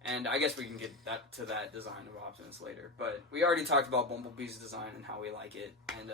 And I guess we can get to that design of Optimus later. But we already talked about Bumblebee's design and how we like it. And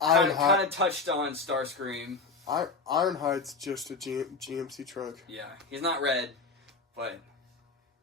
kind of touched on Starscream. Ironhide's just a GMC truck. Yeah, he's not red, but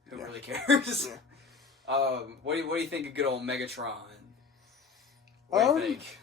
who really cares? Yeah. What do you think of good old Megatron? What do you think?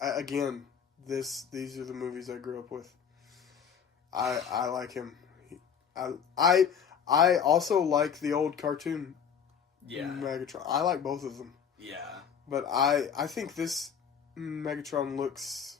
Again, these are the movies I grew up with. I like him. I also like the old cartoon. Megatron. I like both of them. Yeah. But I think this Megatron looks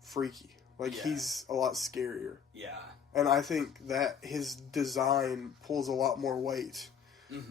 freaky. Like, he's a lot scarier. Yeah. And I think that his design pulls a lot more weight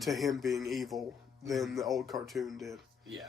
to him being evil than the old cartoon did. Yeah.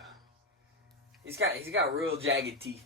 He's got real jagged teeth.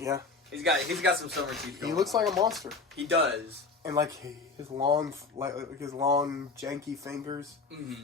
Yeah. He's got some silver teeth going He looks on. like a monster. He does. And like his long janky fingers. Mm-hmm.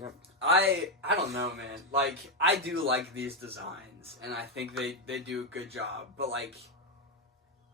Yep. I don't know, man. Like, I do like these designs, and I think they do a good job. But like,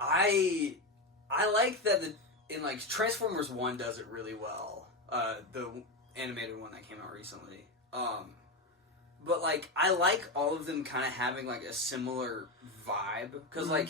I like that in like Transformers 1 does it really well. The animated one that came out recently. But like, I like all of them kind of having like a similar vibe, because like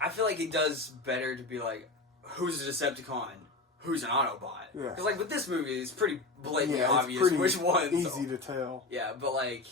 I feel like it does better to be like, who's a Decepticon, who's an Autobot. Yeah. Because like with this movie, it's pretty blatantly it's obvious pretty which one. Easy to tell. Yeah, but like,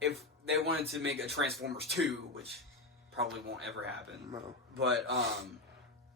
if they wanted to make a Transformers 2, which probably won't ever happen. No. But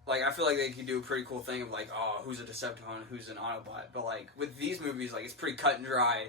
like, I feel like they could do a pretty cool thing of like, oh, who's a Decepticon, who's an Autobot. But like with these movies, like, it's pretty cut and dry.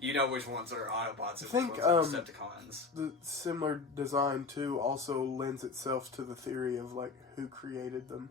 You know which ones are Autobots and which ones are Decepticons. The similar design, too, also lends itself to the theory of, like, who created them,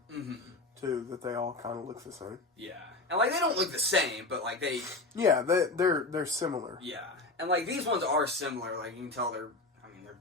too, that they all kind of look the same. Yeah. And, like, they don't look the same, but, like, they... Yeah, they're similar. Yeah. And, like, these ones are similar. Like, you can tell they're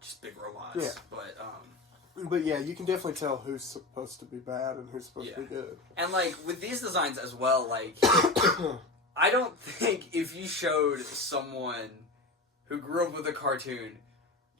just big robots. Yeah. But, yeah, you can definitely tell who's supposed to be bad and who's supposed to be good. And, like, with these designs as well, like... I don't think if you showed someone who grew up with a cartoon,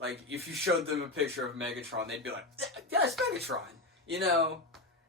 like, if you showed them a picture of Megatron, they'd be like, yeah, it's Megatron. You know?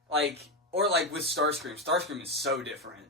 Like, or like with Starscream. Starscream is so different.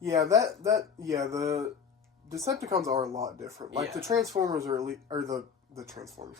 Yeah, the Decepticons are a lot different. Like, the Transformers are the Transformers.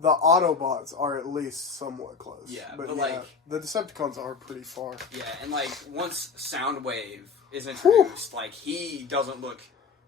The Autobots are at least somewhat close. Yeah, but yeah, like, the Decepticons are pretty far. Yeah, and like, once Soundwave is introduced, like, he doesn't look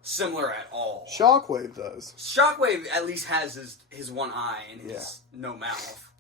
similar at all. Shockwave does. Shockwave at least has his one eye and his no mouth.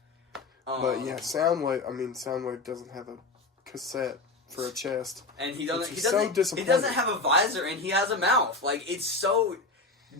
But yeah, Soundwave doesn't have a cassette for a chest. And he doesn't disappointing. He doesn't have a visor and he has a mouth. Like, it's so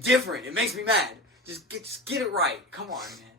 different. It makes me mad. Just get it right. Come on, man.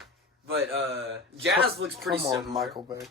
But Jazz looks pretty similar. Come on, Micheal Bay.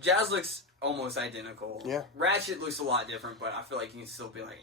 Jazz looks almost identical. Yeah. Ratchet looks a lot different, but I feel like you can still be like,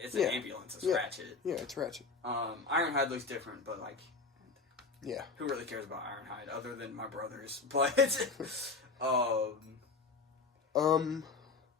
it's an ambulance. It's Ratchet. Yeah, it's Ratchet. Ironhide looks different, but like, yeah, who really cares about Ironhide other than my brothers? But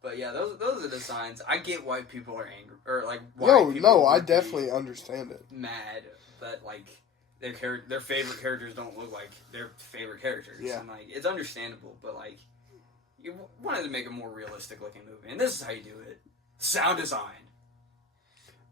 but yeah, those are the signs. I get why people are angry, or like why I definitely understand it. Mad that like their favorite characters don't look like their favorite characters. Yeah, and like, it's understandable, but like, you wanted to make a more realistic looking movie, and this is how you do it. Sound design.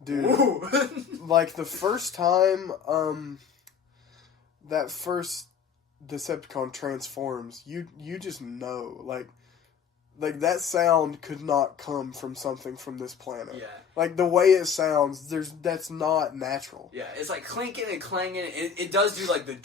Dude, like the first time that first Decepticon transforms, you just know, like that sound could not come from something from this planet. Yeah. Like the way it sounds, that's not natural. Yeah, it's like clinking and clanging. It does do like the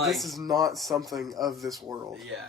this is not something of this world. Yeah.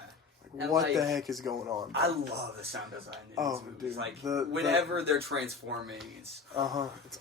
And what the heck is going on? I love the sound design in these movies. Dude, like, whenever they're transforming, it's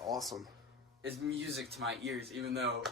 awesome. It's music to my ears, even though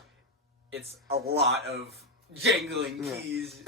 it's a lot of jangling keys.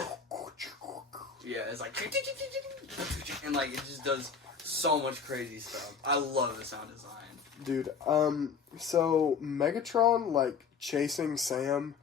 Yeah, it's like, and like, it just does so much crazy stuff. I love the sound design. Dude, so Megatron, like, chasing Sam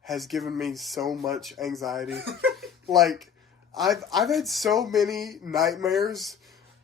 has given me so much anxiety. Like, I've had so many nightmares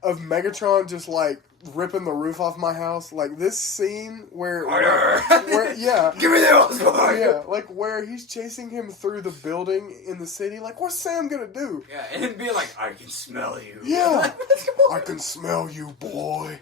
of Megatron just, like, ripping the roof off my house. Like, this scene where yeah. Give me the Oscar! Yeah, like, where he's chasing him through the building in the city. Like, what's Sam gonna do? Yeah, and him being like, I can smell you. Yeah. I can smell you, boy.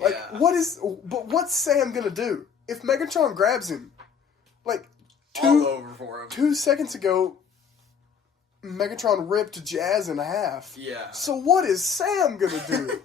Like, what's Sam gonna do? If Megatron grabs him, like, all over for him. 2 seconds ago, Megatron ripped Jazz in half. Yeah. So what is Sam gonna do?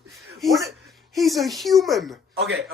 He's a human. Okay.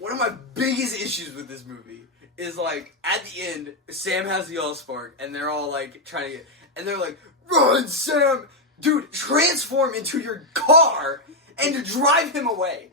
One of my biggest issues with this movie is, like, at the end, Sam has the Allspark, and they're all, like, trying to get... And they're like, run, Sam! Dude, transform into your car and drive him away.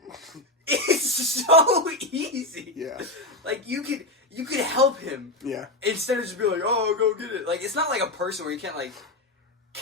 It's so easy. Yeah. Like, you could help him. Yeah. Instead of just being like, oh, go get it. Like, it's not like a person where you can't, like,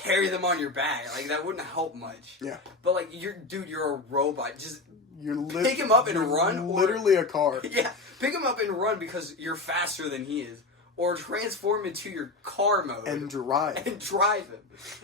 carry them on your back. Like, that wouldn't help much. Yeah. But, like, you're a robot. Just you're pick him up and run. Literally a car. Yeah. Pick him up and run because you're faster than he is. Or transform into your car mode. And drive. And drive him.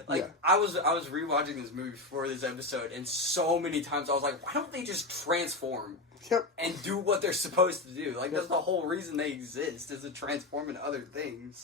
Like, I was rewatching this movie before this episode, and so many times I was like, why don't they just transform? Yep. And do what they're supposed to do? Like, that's the whole reason they exist, is to transform into other things.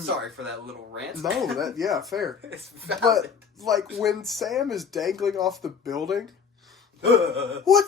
Sorry for that little rant. No, fair. It's valid. But, like, when Sam is dangling off the building, what?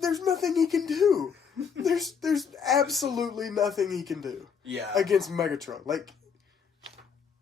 There's nothing he can do. There's absolutely nothing he can do. Yeah. Against Megatron. Like,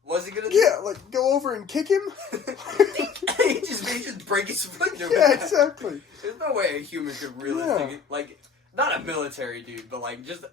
what's he gonna do? Yeah, like, go over and kick him? he just break his foot. Yeah, exactly. There's no way a human could really think, like, not a military dude, but, like, just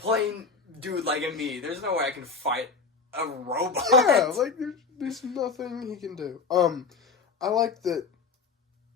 plain dude like me. There's no way I can fight a robot. Yeah, like, there's nothing he can do. I like that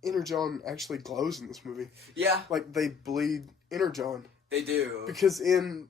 Energon actually glows in this movie. Yeah. Like, they bleed Energon. They do. Because in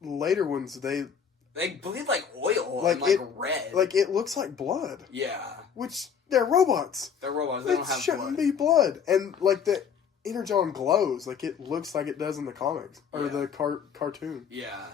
later ones, they bleed like oil like and like it, red. Like, it looks like blood. Yeah. Which, they're robots. They're robots. They don't have shouldn't blood. be blood. And, like, the Energon glows. Like, it looks like it does in the comics. Or the cartoon. Yeah.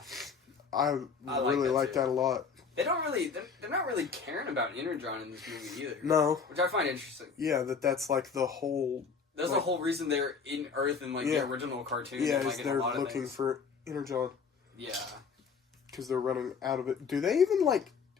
I really like that a lot. They're not really caring about Energon in this movie either. No. Which I find interesting. Yeah, that's like the whole... That's the whole reason they're in Earth in, like, the original cartoon. Yeah, and, like, they're looking for Energon. Yeah. Because they're running out of it. Do they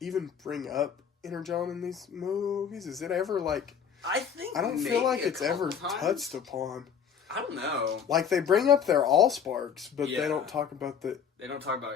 even bring up Energon in these movies? Is it ever, like... I don't feel like it's ever touched upon. I don't know. Like, they bring up their Allsparks, but they don't talk about the... They don't talk about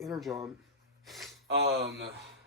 Energon.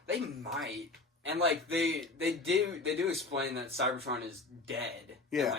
They might. And, like, they do explain that Cybertron is dead. Yeah.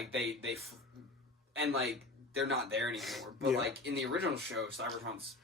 And, like, they're not there anymore. But, like, in the original show, Cybertron's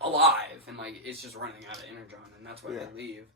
alive. And, like, it's just running out of Energon. And that's why they leave.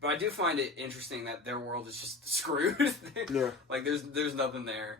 But I do find it interesting that their world is just screwed. Yeah. Like, there's nothing there.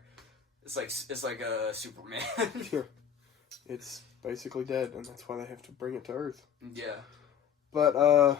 It's like a Superman. Yeah. It's basically dead, and that's why they have to bring it to Earth. Yeah. But,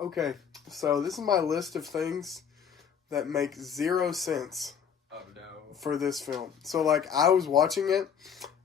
okay. So, this is my list of things that make 0 sense. Oh, no. For this film. So, like, I was watching it,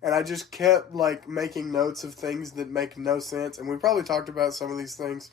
and I just kept, like, making notes of things that make no sense. And we probably talked about some of these things.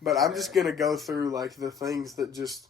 But I'm just going to go through, like, the things that just...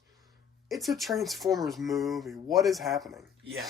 It's a Transformers movie. What is happening? Yeah.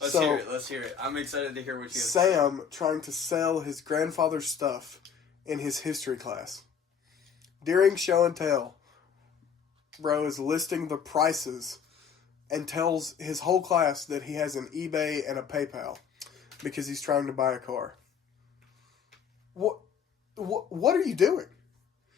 Let's hear it. I'm excited to hear what you have to say. Sam trying to sell his grandfather's stuff in his history class. During show and tell, bro is listing the prices and tells his whole class that he has an eBay and a PayPal because he's trying to buy a car. What are you doing?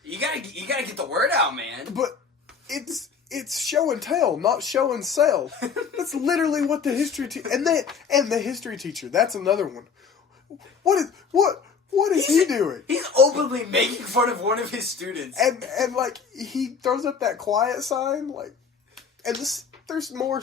You gotta get the word out, man. But it's show and tell, not show and sell. That's literally what the history and the history teacher. That's another one. What is he doing? He's openly making fun of one of his students. And like he throws up that quiet sign, like, and there's more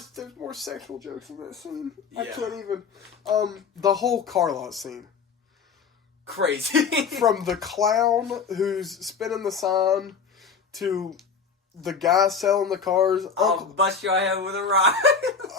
sexual jokes in that scene. Yeah. I can't even. The whole car lot scene. Crazy. From the clown who's spinning the sign to the guy selling the cars. I'll bust your head with a rock.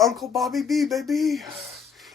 Uncle Bobby B, baby.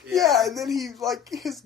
Yeah, and then he, like, his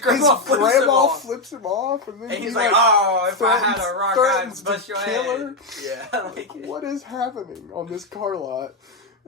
grandma flips him off. And then he's like, oh, if I had a rock, I'd bust your head. Her. Yeah. Like, what is happening on this car lot?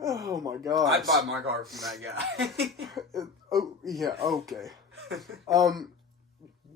Oh, my God. I'd buy my car from that guy. Oh, yeah, okay.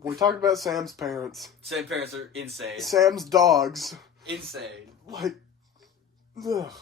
We talked about Sam's parents. Sam's parents are insane. Sam's dogs. Insane. Like,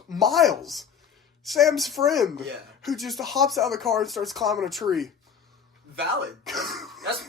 Miles. Sam's friend. Yeah. Who just hops out of the car and starts climbing a tree. Valid.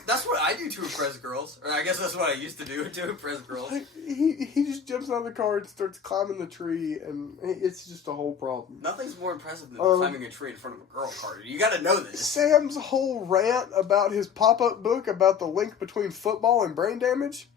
That's what I do to impress girls. Or I guess that's what I used to do to impress girls. Like, he just jumps out of the car and starts climbing the tree, and it's just a whole problem. Nothing's more impressive than climbing a tree in front of a girl, Carter. You gotta know this. Sam's whole rant about his pop-up book about the link between football and brain damage.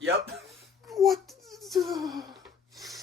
Yep. What?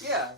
Yeah.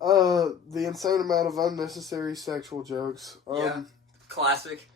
The insane amount of unnecessary sexual jokes. Yeah. Classic.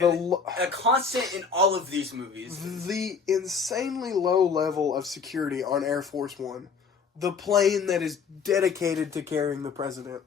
A constant in all of these movies. The insanely low level of security on Air Force One. The plane that is dedicated to carrying the president.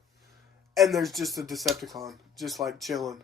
And there's just a Decepticon, just like chilling.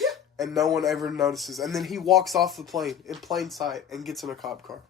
Yeah. And no one ever notices. And then he walks off the plane in plain sight and gets in a cop car.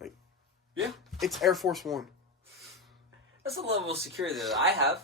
Like, yeah. It's Air Force One. That's the level of security that I have.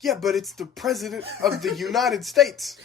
Yeah, but it's the president of the United States.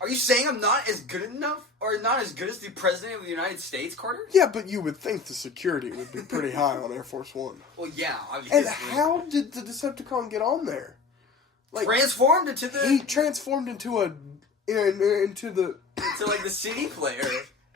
Are you saying I'm not as good enough? Or not as good as the president of the United States, Carter? Yeah, but you would think the security would be pretty high on Air Force One. Well, yeah, obviously. And how did the Decepticon get on there? Like, transformed into the... He transformed into like the CD player.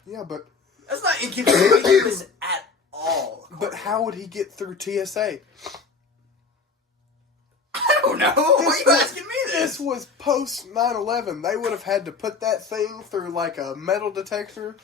Yeah, but... That's not inconspicuous at all. Carter. But how would he get through TSA? I don't know. Why are you asking me this? This was post 9/11. They would have had to put that thing through like a metal detector.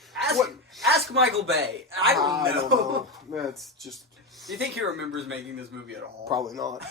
Ask Micheal Bay. I don't know. That's just... Do you think he remembers making this movie at all? Probably not.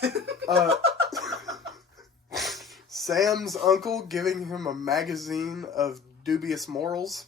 Sam's uncle giving him a magazine of dubious morals.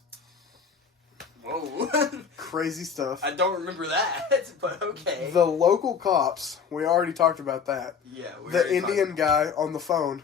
Whoa. Crazy stuff. I don't remember that, but okay. The local cops, we already talked about that. Yeah. The Indian guy on the phone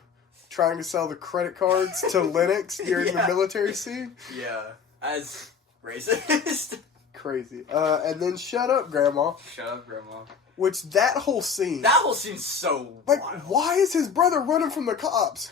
trying to sell the credit cards to Lennox during the military scene. Yeah. As racist. Crazy. And then Shut Up, Grandma. Shut Up, Grandma. Which, that whole scene... That whole scene's so like, wild. Why is his brother running from the cops?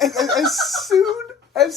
As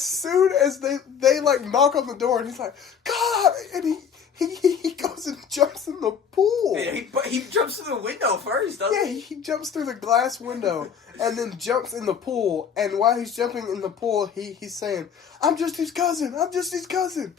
soon as they like knock on the door and he's like, God, and he goes and jumps in the pool. Yeah, he jumps through the window first, doesn't he? Yeah, he jumps through the glass window and then jumps in the pool. And while he's jumping in the pool, he's saying, I'm just his cousin. I'm just his cousin.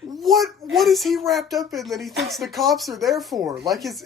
What is he wrapped up in that he thinks the cops are there for? Like, his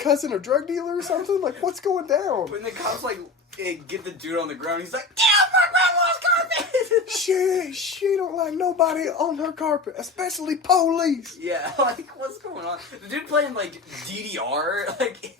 cousin a drug dealer or something? Like, what's going down? When the cops, like, get the dude on the ground, he's like, get off my grandma's carpet! She don't like nobody on her carpet, especially police. Yeah, like, what's going on? The dude playing, like, DDR, like...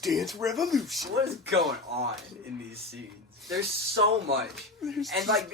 Dance Revolution. What is going on in these scenes? There's so much. And, like,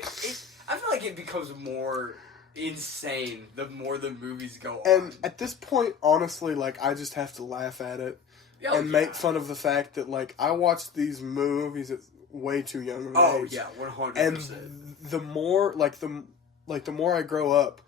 I feel like it becomes more insane the more the movies go on. And at this point, honestly, like, I just have to laugh at it and make fun of the fact that, like, I watched these movies at way too young of an age. Yeah, 100%. And the more, the more I grow up,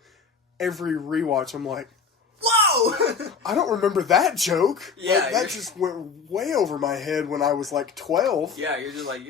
every rewatch, I'm like, whoa! I don't remember that joke. Yeah, like, that just went way over my head when I was like 12. Yeah, you're just like,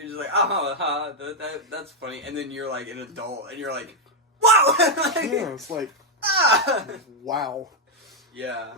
that's funny. And then you're like an adult, and you're like, wow! Yeah, it's like, wow. Yeah,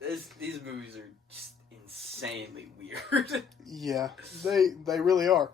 these movies are just insanely weird. Yeah, they really are.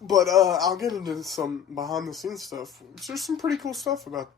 But I'll get into some behind the scenes stuff. There's some pretty cool stuff about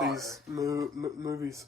these movies.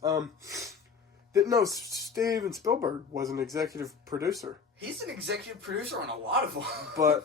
Didn't know Steven Spielberg was an executive producer. He's an executive producer on a lot of them. But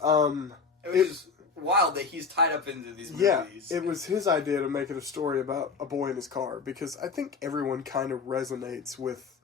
it was just wild that he's tied up into these movies. Yeah, it was his idea to make it a story about a boy in his car, because I think everyone kind of resonates with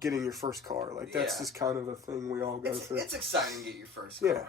getting your first car. Like, that's just kind of a thing we all go through. It's exciting to get your first car. Yeah.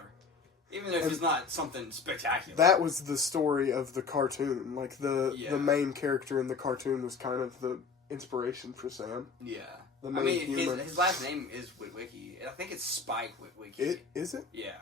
Even if it's not something spectacular. That was the story of the cartoon. Like, the main character in the cartoon was kind of the inspiration for Sam. Yeah. His last name is Witwicky. I think it's Spike Witwicky. Is it? Yeah.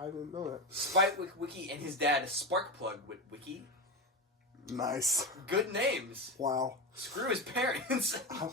I didn't know that. Spike Witwicky and his dad is Sparkplug Witwicky. Nice. Good names. Wow. Screw his parents. Oh,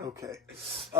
okay. Just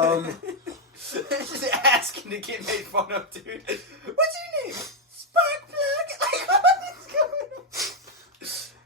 asking to get made fun of, dude. What's your name? Sparkplug? Like, what is going on?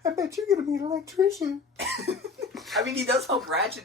I bet you're gonna be an electrician. I mean, he does help Ratchet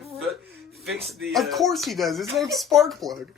fix the... Of course he does. His name's Sparkplug.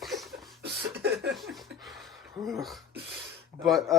But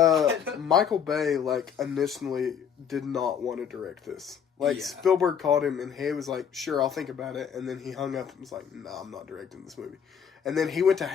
Micheal Bay, like, initially did not want to direct this. Like, Spielberg called him, and he was like, sure, I'll think about it. And then he hung up and was like, no, I'm not directing this movie. And then he went to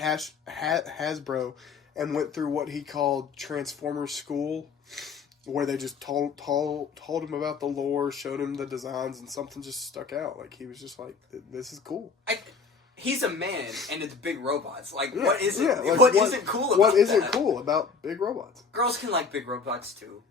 Hasbro and went through what he called Transformers School, where they just told him about the lore, showed him the designs, and something just stuck out. Like, he was just like, this is cool. he's a man and it's big robots. Like, Yeah, what isn't like, what isn't cool about What isn't that? cool about big robots? Girls can like big robots too.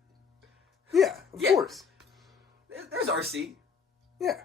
Yeah, of course. There's RC. Yeah.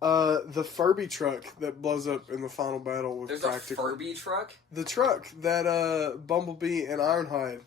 The Furby truck that blows up in the final battle was practical. There's a Furby truck? The truck that Bumblebee and Ironhide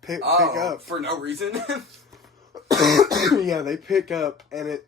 pick up for no reason. Yeah, they pick up and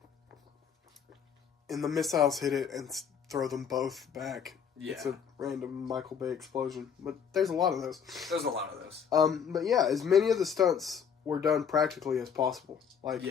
the missiles hit it and throw them both back. Yeah. It's a random Micheal Bay explosion, but there's a lot of those. There's a lot of those. But yeah, as many of the stunts were done practically as possible. Like,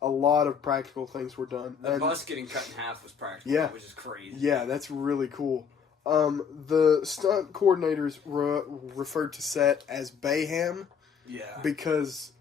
a lot of practical things were done. The bus getting cut in half was practical, which is crazy. Yeah, that's really cool. The stunt coordinators referred to Seth as Bayham. Yeah. Because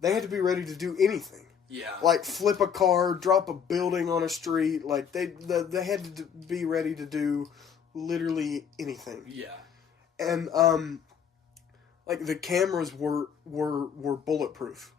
they had to be ready to do anything. Yeah. Like flip a car, drop a building on a street. Like they had to be ready to do literally anything. Yeah. And like the cameras were bulletproof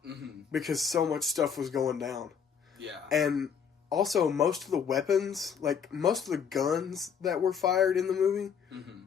because so much stuff was going down. Yeah. And also most of the weapons, like most of the guns that were fired in the movie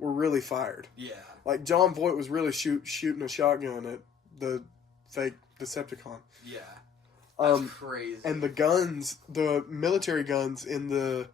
were really fired. Yeah. Like John Voight was really shooting a shotgun at the fake Decepticon. Yeah. That's crazy. And the guns, the military guns in the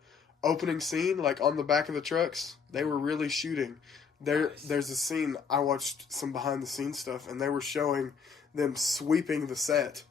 opening scene, like on the back of the trucks, they were really shooting. There's a scene, I watched some behind the scenes stuff, and they were showing them sweeping the set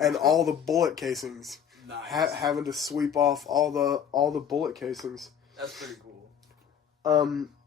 and all the bullet casings. Nice. Having to sweep off all the bullet casings. That's pretty cool.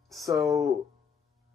So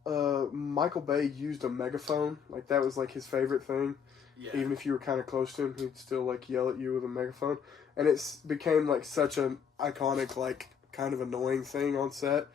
Micheal Bay used a megaphone. Like that was like his favorite thing. Yeah. Even if you were kind of close to him, he'd still like yell at you with a megaphone. And it became like such an iconic, like kind of annoying thing on set.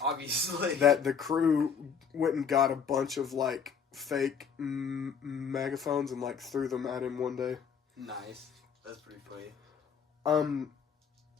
Obviously. That the crew went and got a bunch of like fake megaphones and like threw them at him one day. Nice. That's pretty funny.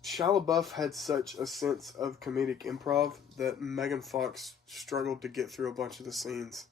Shia LaBeouf had such a sense of comedic improv that Megan Fox struggled to get through a bunch of the scenes.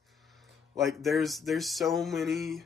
Like there's so many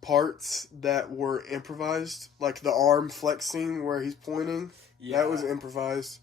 parts that were improvised, like the arm flex scene where he's pointing. Yeah. That was improvised.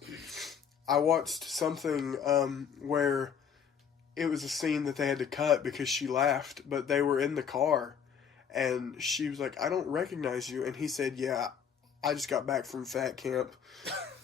I watched something where it was a scene that they had to cut because she laughed, but they were in the car and she was like, "I don't recognize you," and he said, "Yeah, I just got back from fat camp.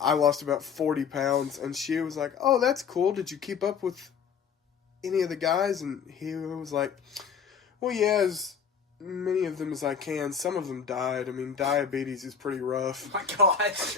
I lost about 40 pounds," and she was like, "Oh, that's cool. Did you keep up with any of the guys?" And he was like, "Well, yeah, as many of them as I can. Some of them died. I mean, diabetes is pretty rough." Oh my gosh.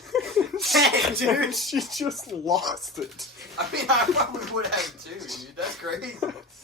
Dang, dude. She just lost it. I mean, I probably would have too, dude. That's crazy.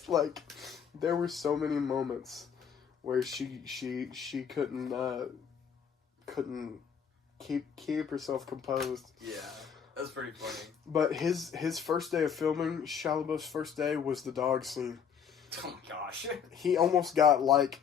Like, there were so many moments where she couldn't keep herself composed. Yeah, that's pretty funny. But his first day of filming, Shia LaBeouf's first day, was the dog scene. Oh my gosh. He almost got like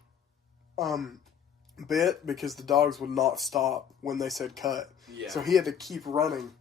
bit because the dogs would not stop when they said cut. Yeah. So he had to keep running.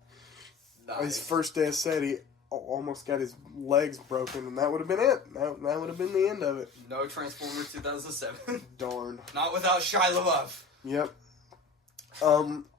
Nice. His first day of set, he almost got his legs broken, and that would have been it. That would have been the end of it. No Transformers 2007. Darn. Not without Shia LaBeouf. Yep.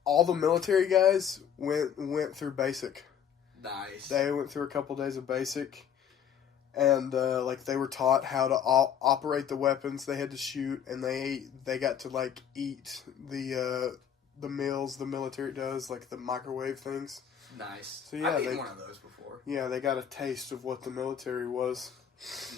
All the military guys went through basic. Nice. They went through a couple days of basic, and like they were taught how to operate the weapons they had to shoot, and they got to like eat the meals the military does, like the microwave things. Nice. So yeah, I've eaten one of those before. Yeah, they got a taste of what the military was.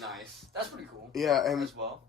Nice. That's pretty cool. Yeah, and as well.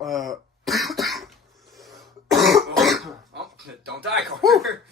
Don't die, Carter.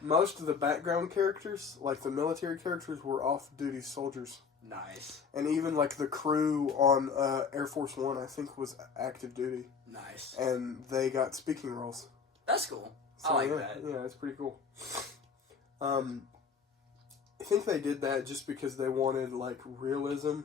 Most of the background characters, like the military characters, were off-duty soldiers. Nice. And even like the crew on Air Force One, I think, was active duty. Nice. And they got speaking roles. That's cool. So, I like that. Yeah, it's pretty cool. I think they did that just because they wanted like realism,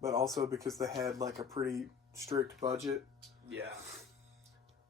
but also because they had like a pretty strict budget. Yeah.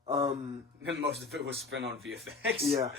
And most of it was spent on VFX. Yeah.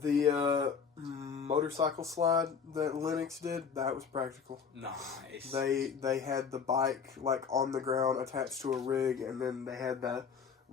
The motorcycle slide that Lennox did, that was practical. Nice. They had the bike like on the ground attached to a rig, and then they had the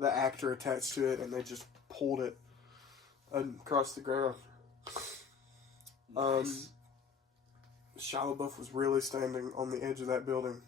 actor attached to it, and they just pulled it. across the ground. Nice. Shia LaBeouf was really standing on the edge of that building.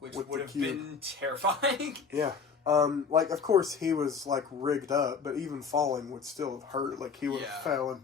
Which would have been terrifying. Yeah. Of course, he was, rigged up, but even falling would still have hurt. Like, he would have fell and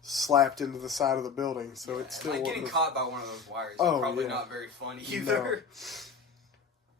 slapped into the side of the building, so it still getting caught by one of those wires is probably not very fun either.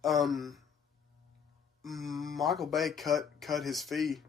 No. Micheal Bay cut his fee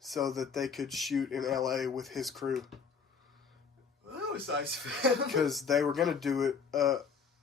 so that they could shoot in L.A. with his crew. Well, that was nice for him. Because they were going to do it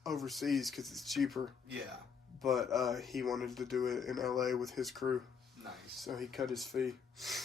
overseas because it's cheaper. Yeah. But he wanted to do it in L.A. with his crew. Nice. So he cut his fee.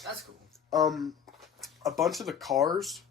That's cool. A bunch of the cars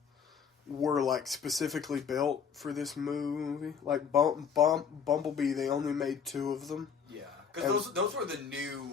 were, specifically built for this movie. Like, Bumblebee, they only made 2 of them. Yeah. Because those were the new...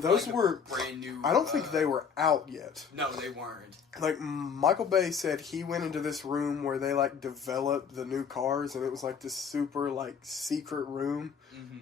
those were... brand new... I don't think they were out yet. No, they weren't. Micheal Bay said he went into this room where they, developed the new cars, and it was, this super, secret room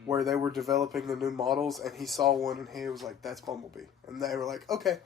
where they were developing the new models, and he saw one, and he was like, that's Bumblebee. And they were like, okay.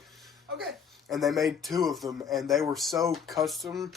Okay. And they made 2 of them, and they were so custom,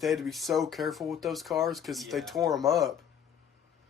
they had to be so careful with those cars, because if they tore them up,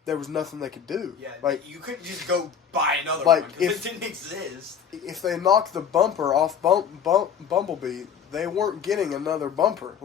there was nothing they could do. Yeah, you couldn't just go buy another one, because it didn't exist. If they knocked the bumper off Bumblebee, they weren't getting another bumper.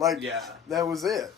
That was it.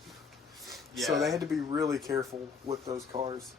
Yeah. So they had to be really careful with those cars.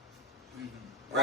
Mm-hmm.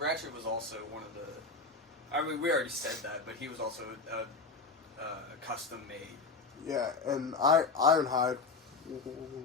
Ratchet was also one of the... I mean, we already said that, but he was also custom made. Yeah, and Ironhide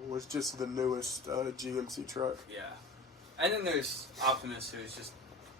was just the newest GMC truck. Yeah. And then there's Optimus, who's just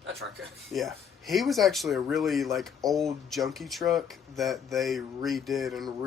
a truck. Yeah. He was actually a really, old junky truck that they redid and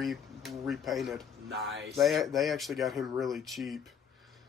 repainted. Nice. They actually got him really cheap.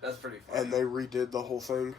That's pretty funny. And they redid the whole thing.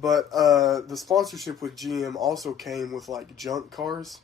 But the sponsorship with GM also came with, junk cars.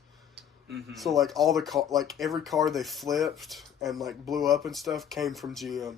Mm-hmm. So, all the every car they flipped and, blew up and stuff came from GM.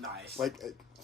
Nice. I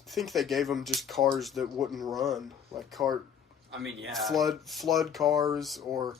think they gave them just cars that wouldn't run. I mean, yeah. Flood cars or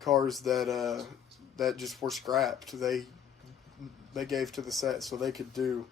cars that just were scrapped. They gave to the set so they could do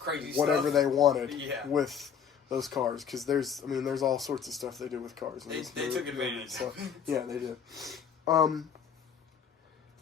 crazy whatever stuff they wanted with those cars. Because there's all sorts of stuff they do with cars. They took advantage. So, yeah, they did.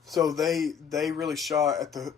So they really shot at the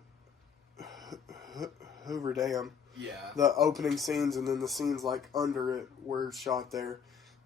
Hoover Dam. Yeah. The opening scenes and then the scenes under it were shot there.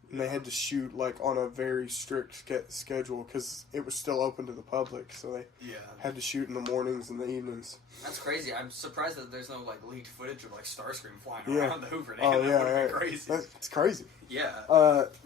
And they had to shoot on a very strict schedule because it was still open to the public. So they had to shoot in the mornings and the evenings. That's crazy. I'm surprised that there's no leaked footage of Starscream flying around the Hoover Dam. Oh, that would be crazy. That's crazy. Yeah.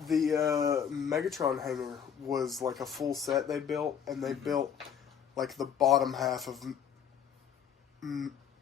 The Megatron hangar was a full set they built, and they built the bottom half of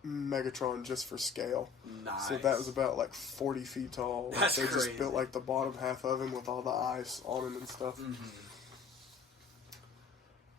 Megatron just for scale. Nice. So that was about 40 feet tall. That's they crazy. just built the bottom half of him with all the ice on him and stuff.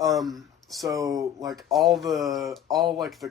Mm-hmm. So all the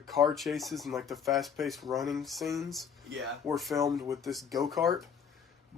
car chases and the fast paced running scenes were filmed with this go-kart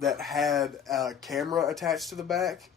that had a camera attached to the back.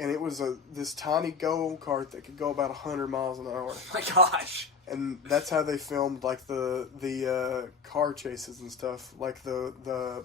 And it was this tiny go-kart that could go about 100 miles an hour. Oh my gosh. And that's how they filmed the car chases and stuff, the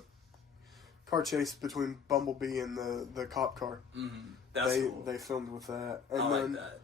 car chase between Bumblebee and the cop car. Mm-hmm. That's cool. They filmed with that, and I then that.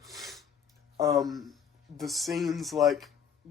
The scenes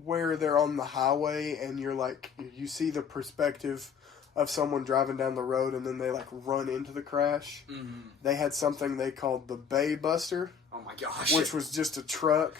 where they're on the highway and you're you see the perspective of someone driving down the road and then they run into the crash. Mm-hmm. They had something they called the Bay Buster. Oh my gosh! Which was just a truck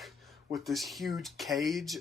with this huge cage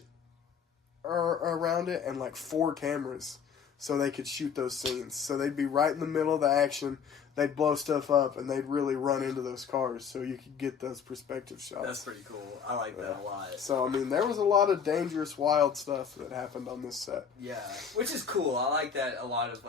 around it and 4 cameras so they could shoot those scenes. So they'd be right in the middle of the action, they'd blow stuff up, and they'd really run into those cars so you could get those perspective shots. That's pretty cool. I like that a lot. So, there was a lot of dangerous, wild stuff that happened on this set. Yeah, which is cool. I like that a lot of,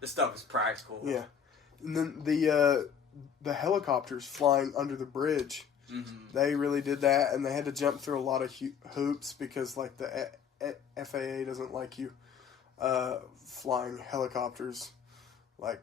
the stuff is practical. Yeah. And then the helicopters flying under the bridge. Mm-hmm. They really did that, and they had to jump through a lot of hoops because, the FAA doesn't like you flying helicopters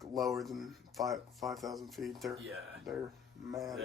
lower than 5,000 feet. They're mad.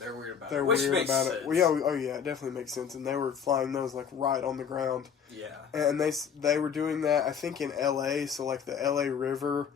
They're weird about about it. Which makes sense. Well, yeah, oh yeah, it definitely makes sense. And they were flying those like right on the ground. Yeah. And they were doing that, I think, in L.A. So like the L.A. River,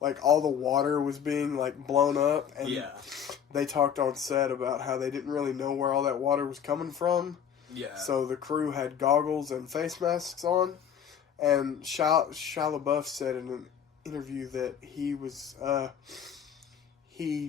like all the water was being like blown up. And yeah. They talked on set about how they didn't really know where all that water was coming from. Yeah. So the crew had goggles and face masks on. And Shia LaBeouf said in an interview that he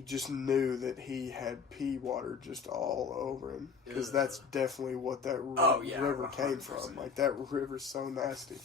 just knew that he had pea water just all over him. Because that's definitely what that river 100%. Came from. Like, that river's so nasty.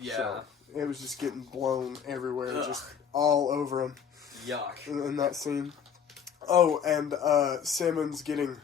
Yeah. So it was just getting blown everywhere, just all over him. Yuck. In that scene. Oh, and Simmons getting,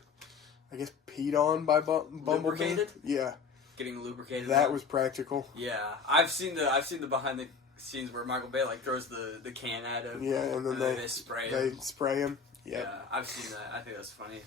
I guess, peed on by Bumblebee. Lubricated? Yeah. Getting lubricated. That was practical. Yeah. I've seen the behind the scenes where Micheal Bay like throws the can at him. Yeah, and then they spray him. They spray him. Yep. Yeah, I've seen that. I think that's funny.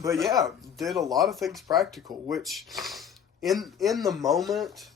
But yeah, did a lot of things practical, which in the moment,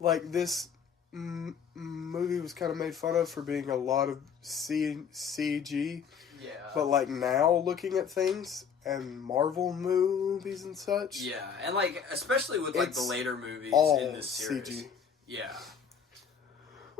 like this movie was kind of made fun of for being a lot of CG. Yeah. But like now looking at things and Marvel movies and such. Yeah, and like especially with like the later movies in this series. CG. Yeah.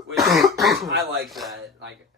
Which I like that. Like,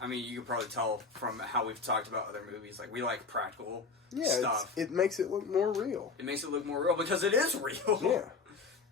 I mean, you can probably tell from how we've talked about other movies. Like, we like practical stuff. It makes it look more real. It makes it look more real because it is real. Yeah.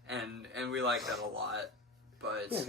And we like that a lot. But yeah,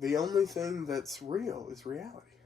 the only thing that's real is reality.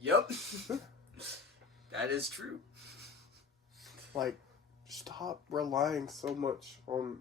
Yep. That is true. Like, stop relying so much on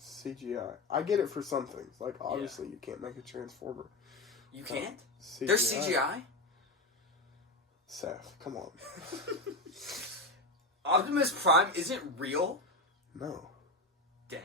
CGI. I get it for some things. Like, obviously, you can't make a Transformer. You can't? CGI. There's CGI? Seth, come on. Optimus Prime isn't real? No. Dang.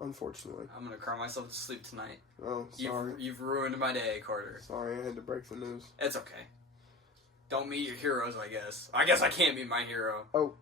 Unfortunately. I'm going to cry myself to sleep tonight. Oh, sorry. You've ruined my day, Carter. Sorry, I had to break the news. It's okay. Don't meet your heroes, I guess. I guess I can't meet my hero. Oh.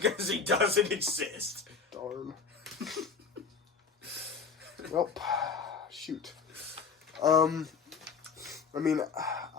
Because he doesn't exist. Darn. Well, shoot. I mean,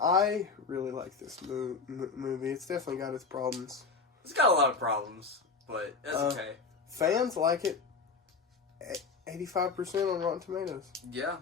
I really like this movie. It's definitely got its problems. It's got a lot of problems, but that's okay. Fans like it. 85% on Rotten Tomatoes. Yeah.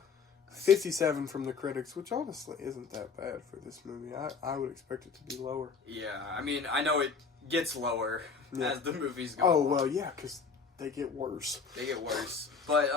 57 from the critics, which honestly isn't that bad for this movie. I would expect it to be lower. Yeah, I mean, I know it gets lower as the movies go. Oh, well, yeah, because they get worse. They get worse. But,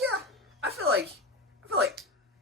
yeah, I feel like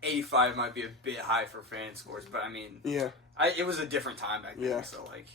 85 might be a bit high for fan scores, but I mean, yeah, it was a different time back then, so like,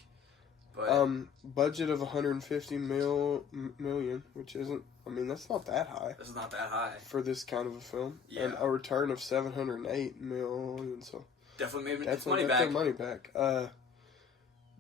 but budget of 150 million, which isn't. I mean, that's not that high. That's not that high for this kind of a film. Yeah, and a return of 708 million. So definitely made their money back.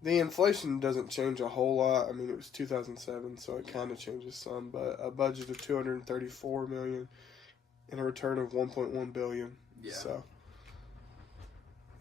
The inflation doesn't change a whole lot. I mean, it was 2007, so it kind of changes some. But a budget of 234 million and a return of 1.1 billion. Yeah. So,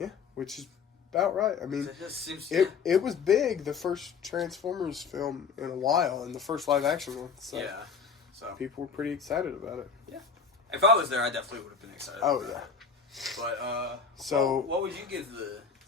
yeah, which is about right. I mean, it was big, the first Transformers film in a while, and the first live action one. So yeah. So people were pretty excited about it. Yeah. If I was there, I definitely would have been excited. Oh yeah. But so what would you give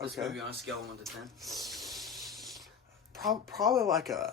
this movie on a scale of 1 to 10? Probably like a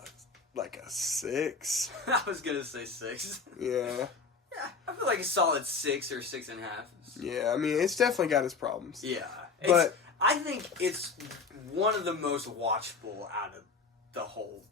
6. I was gonna say 6. Yeah. Yeah, I feel like a solid 6 or 6.5. Yeah, I mean, it's definitely got its problems. Yeah. But I think it's one of the most watchable out of the whole.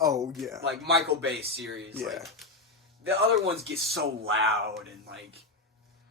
Oh, yeah. Like, Micheal Bay series. Yeah. Like, the other ones get so loud and, like,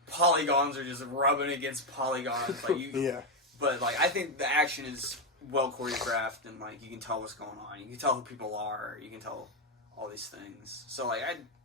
polygons are just rubbing against polygons. Like, yeah. But, like, I think the action is well choreographed and, like, you can tell what's going on. You can tell who people are. You can tell all these things. So, like,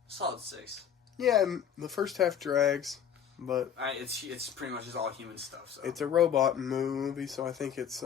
solid 6. Yeah, the first half drags, but it's pretty much just all human stuff. So it's a robot movie, so I think it's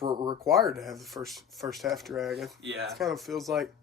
required to have the first half drag. Yeah, it kind of feels like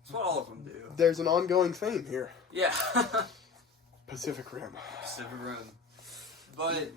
that's what all of them do. There's an ongoing theme here. Yeah, Pacific Rim. But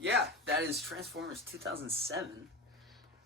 yeah, that is Transformers 2007.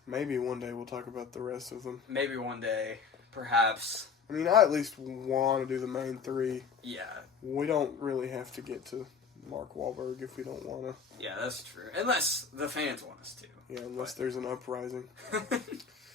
Maybe one day we'll talk about the rest of them. Maybe one day, perhaps. I mean, I at least want to do the main 3. Yeah. We don't really have to get to Mark Wahlberg if we don't want to. Yeah, that's true. Unless the fans want us to. Yeah, unless there's an uprising.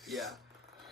Yeah.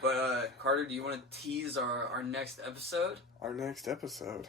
But, Carter, do you want to tease our next episode? Our next episode?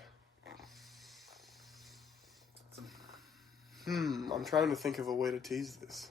I'm trying to think of a way to tease this.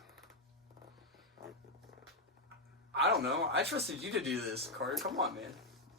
I don't know. I trusted you to do this, Carter. Come on, man.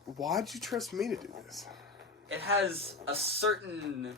Why'd you trust me to do this? It has a certain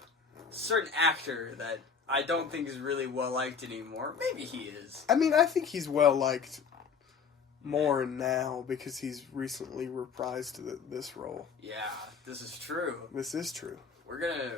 actor that I don't think is really well liked anymore. Maybe he is. I mean, I think he's well liked more now because he's recently reprised this role. Yeah, this is true. This is true. We're gonna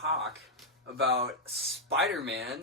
talk about Spider-Man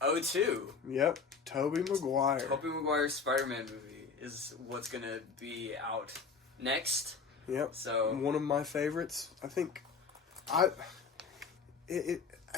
02. Yep, Tobey Maguire. Tobey Maguire's Spider-Man movie is what's gonna be out next. Yep. So one of my favorites. I think I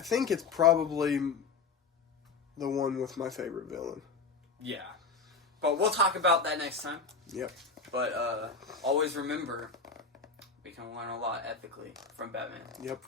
think it's probably the one with my favorite villain. Yeah. But we'll talk about that next time. Yep. But always remember, we can learn a lot ethically from Batman. Yep.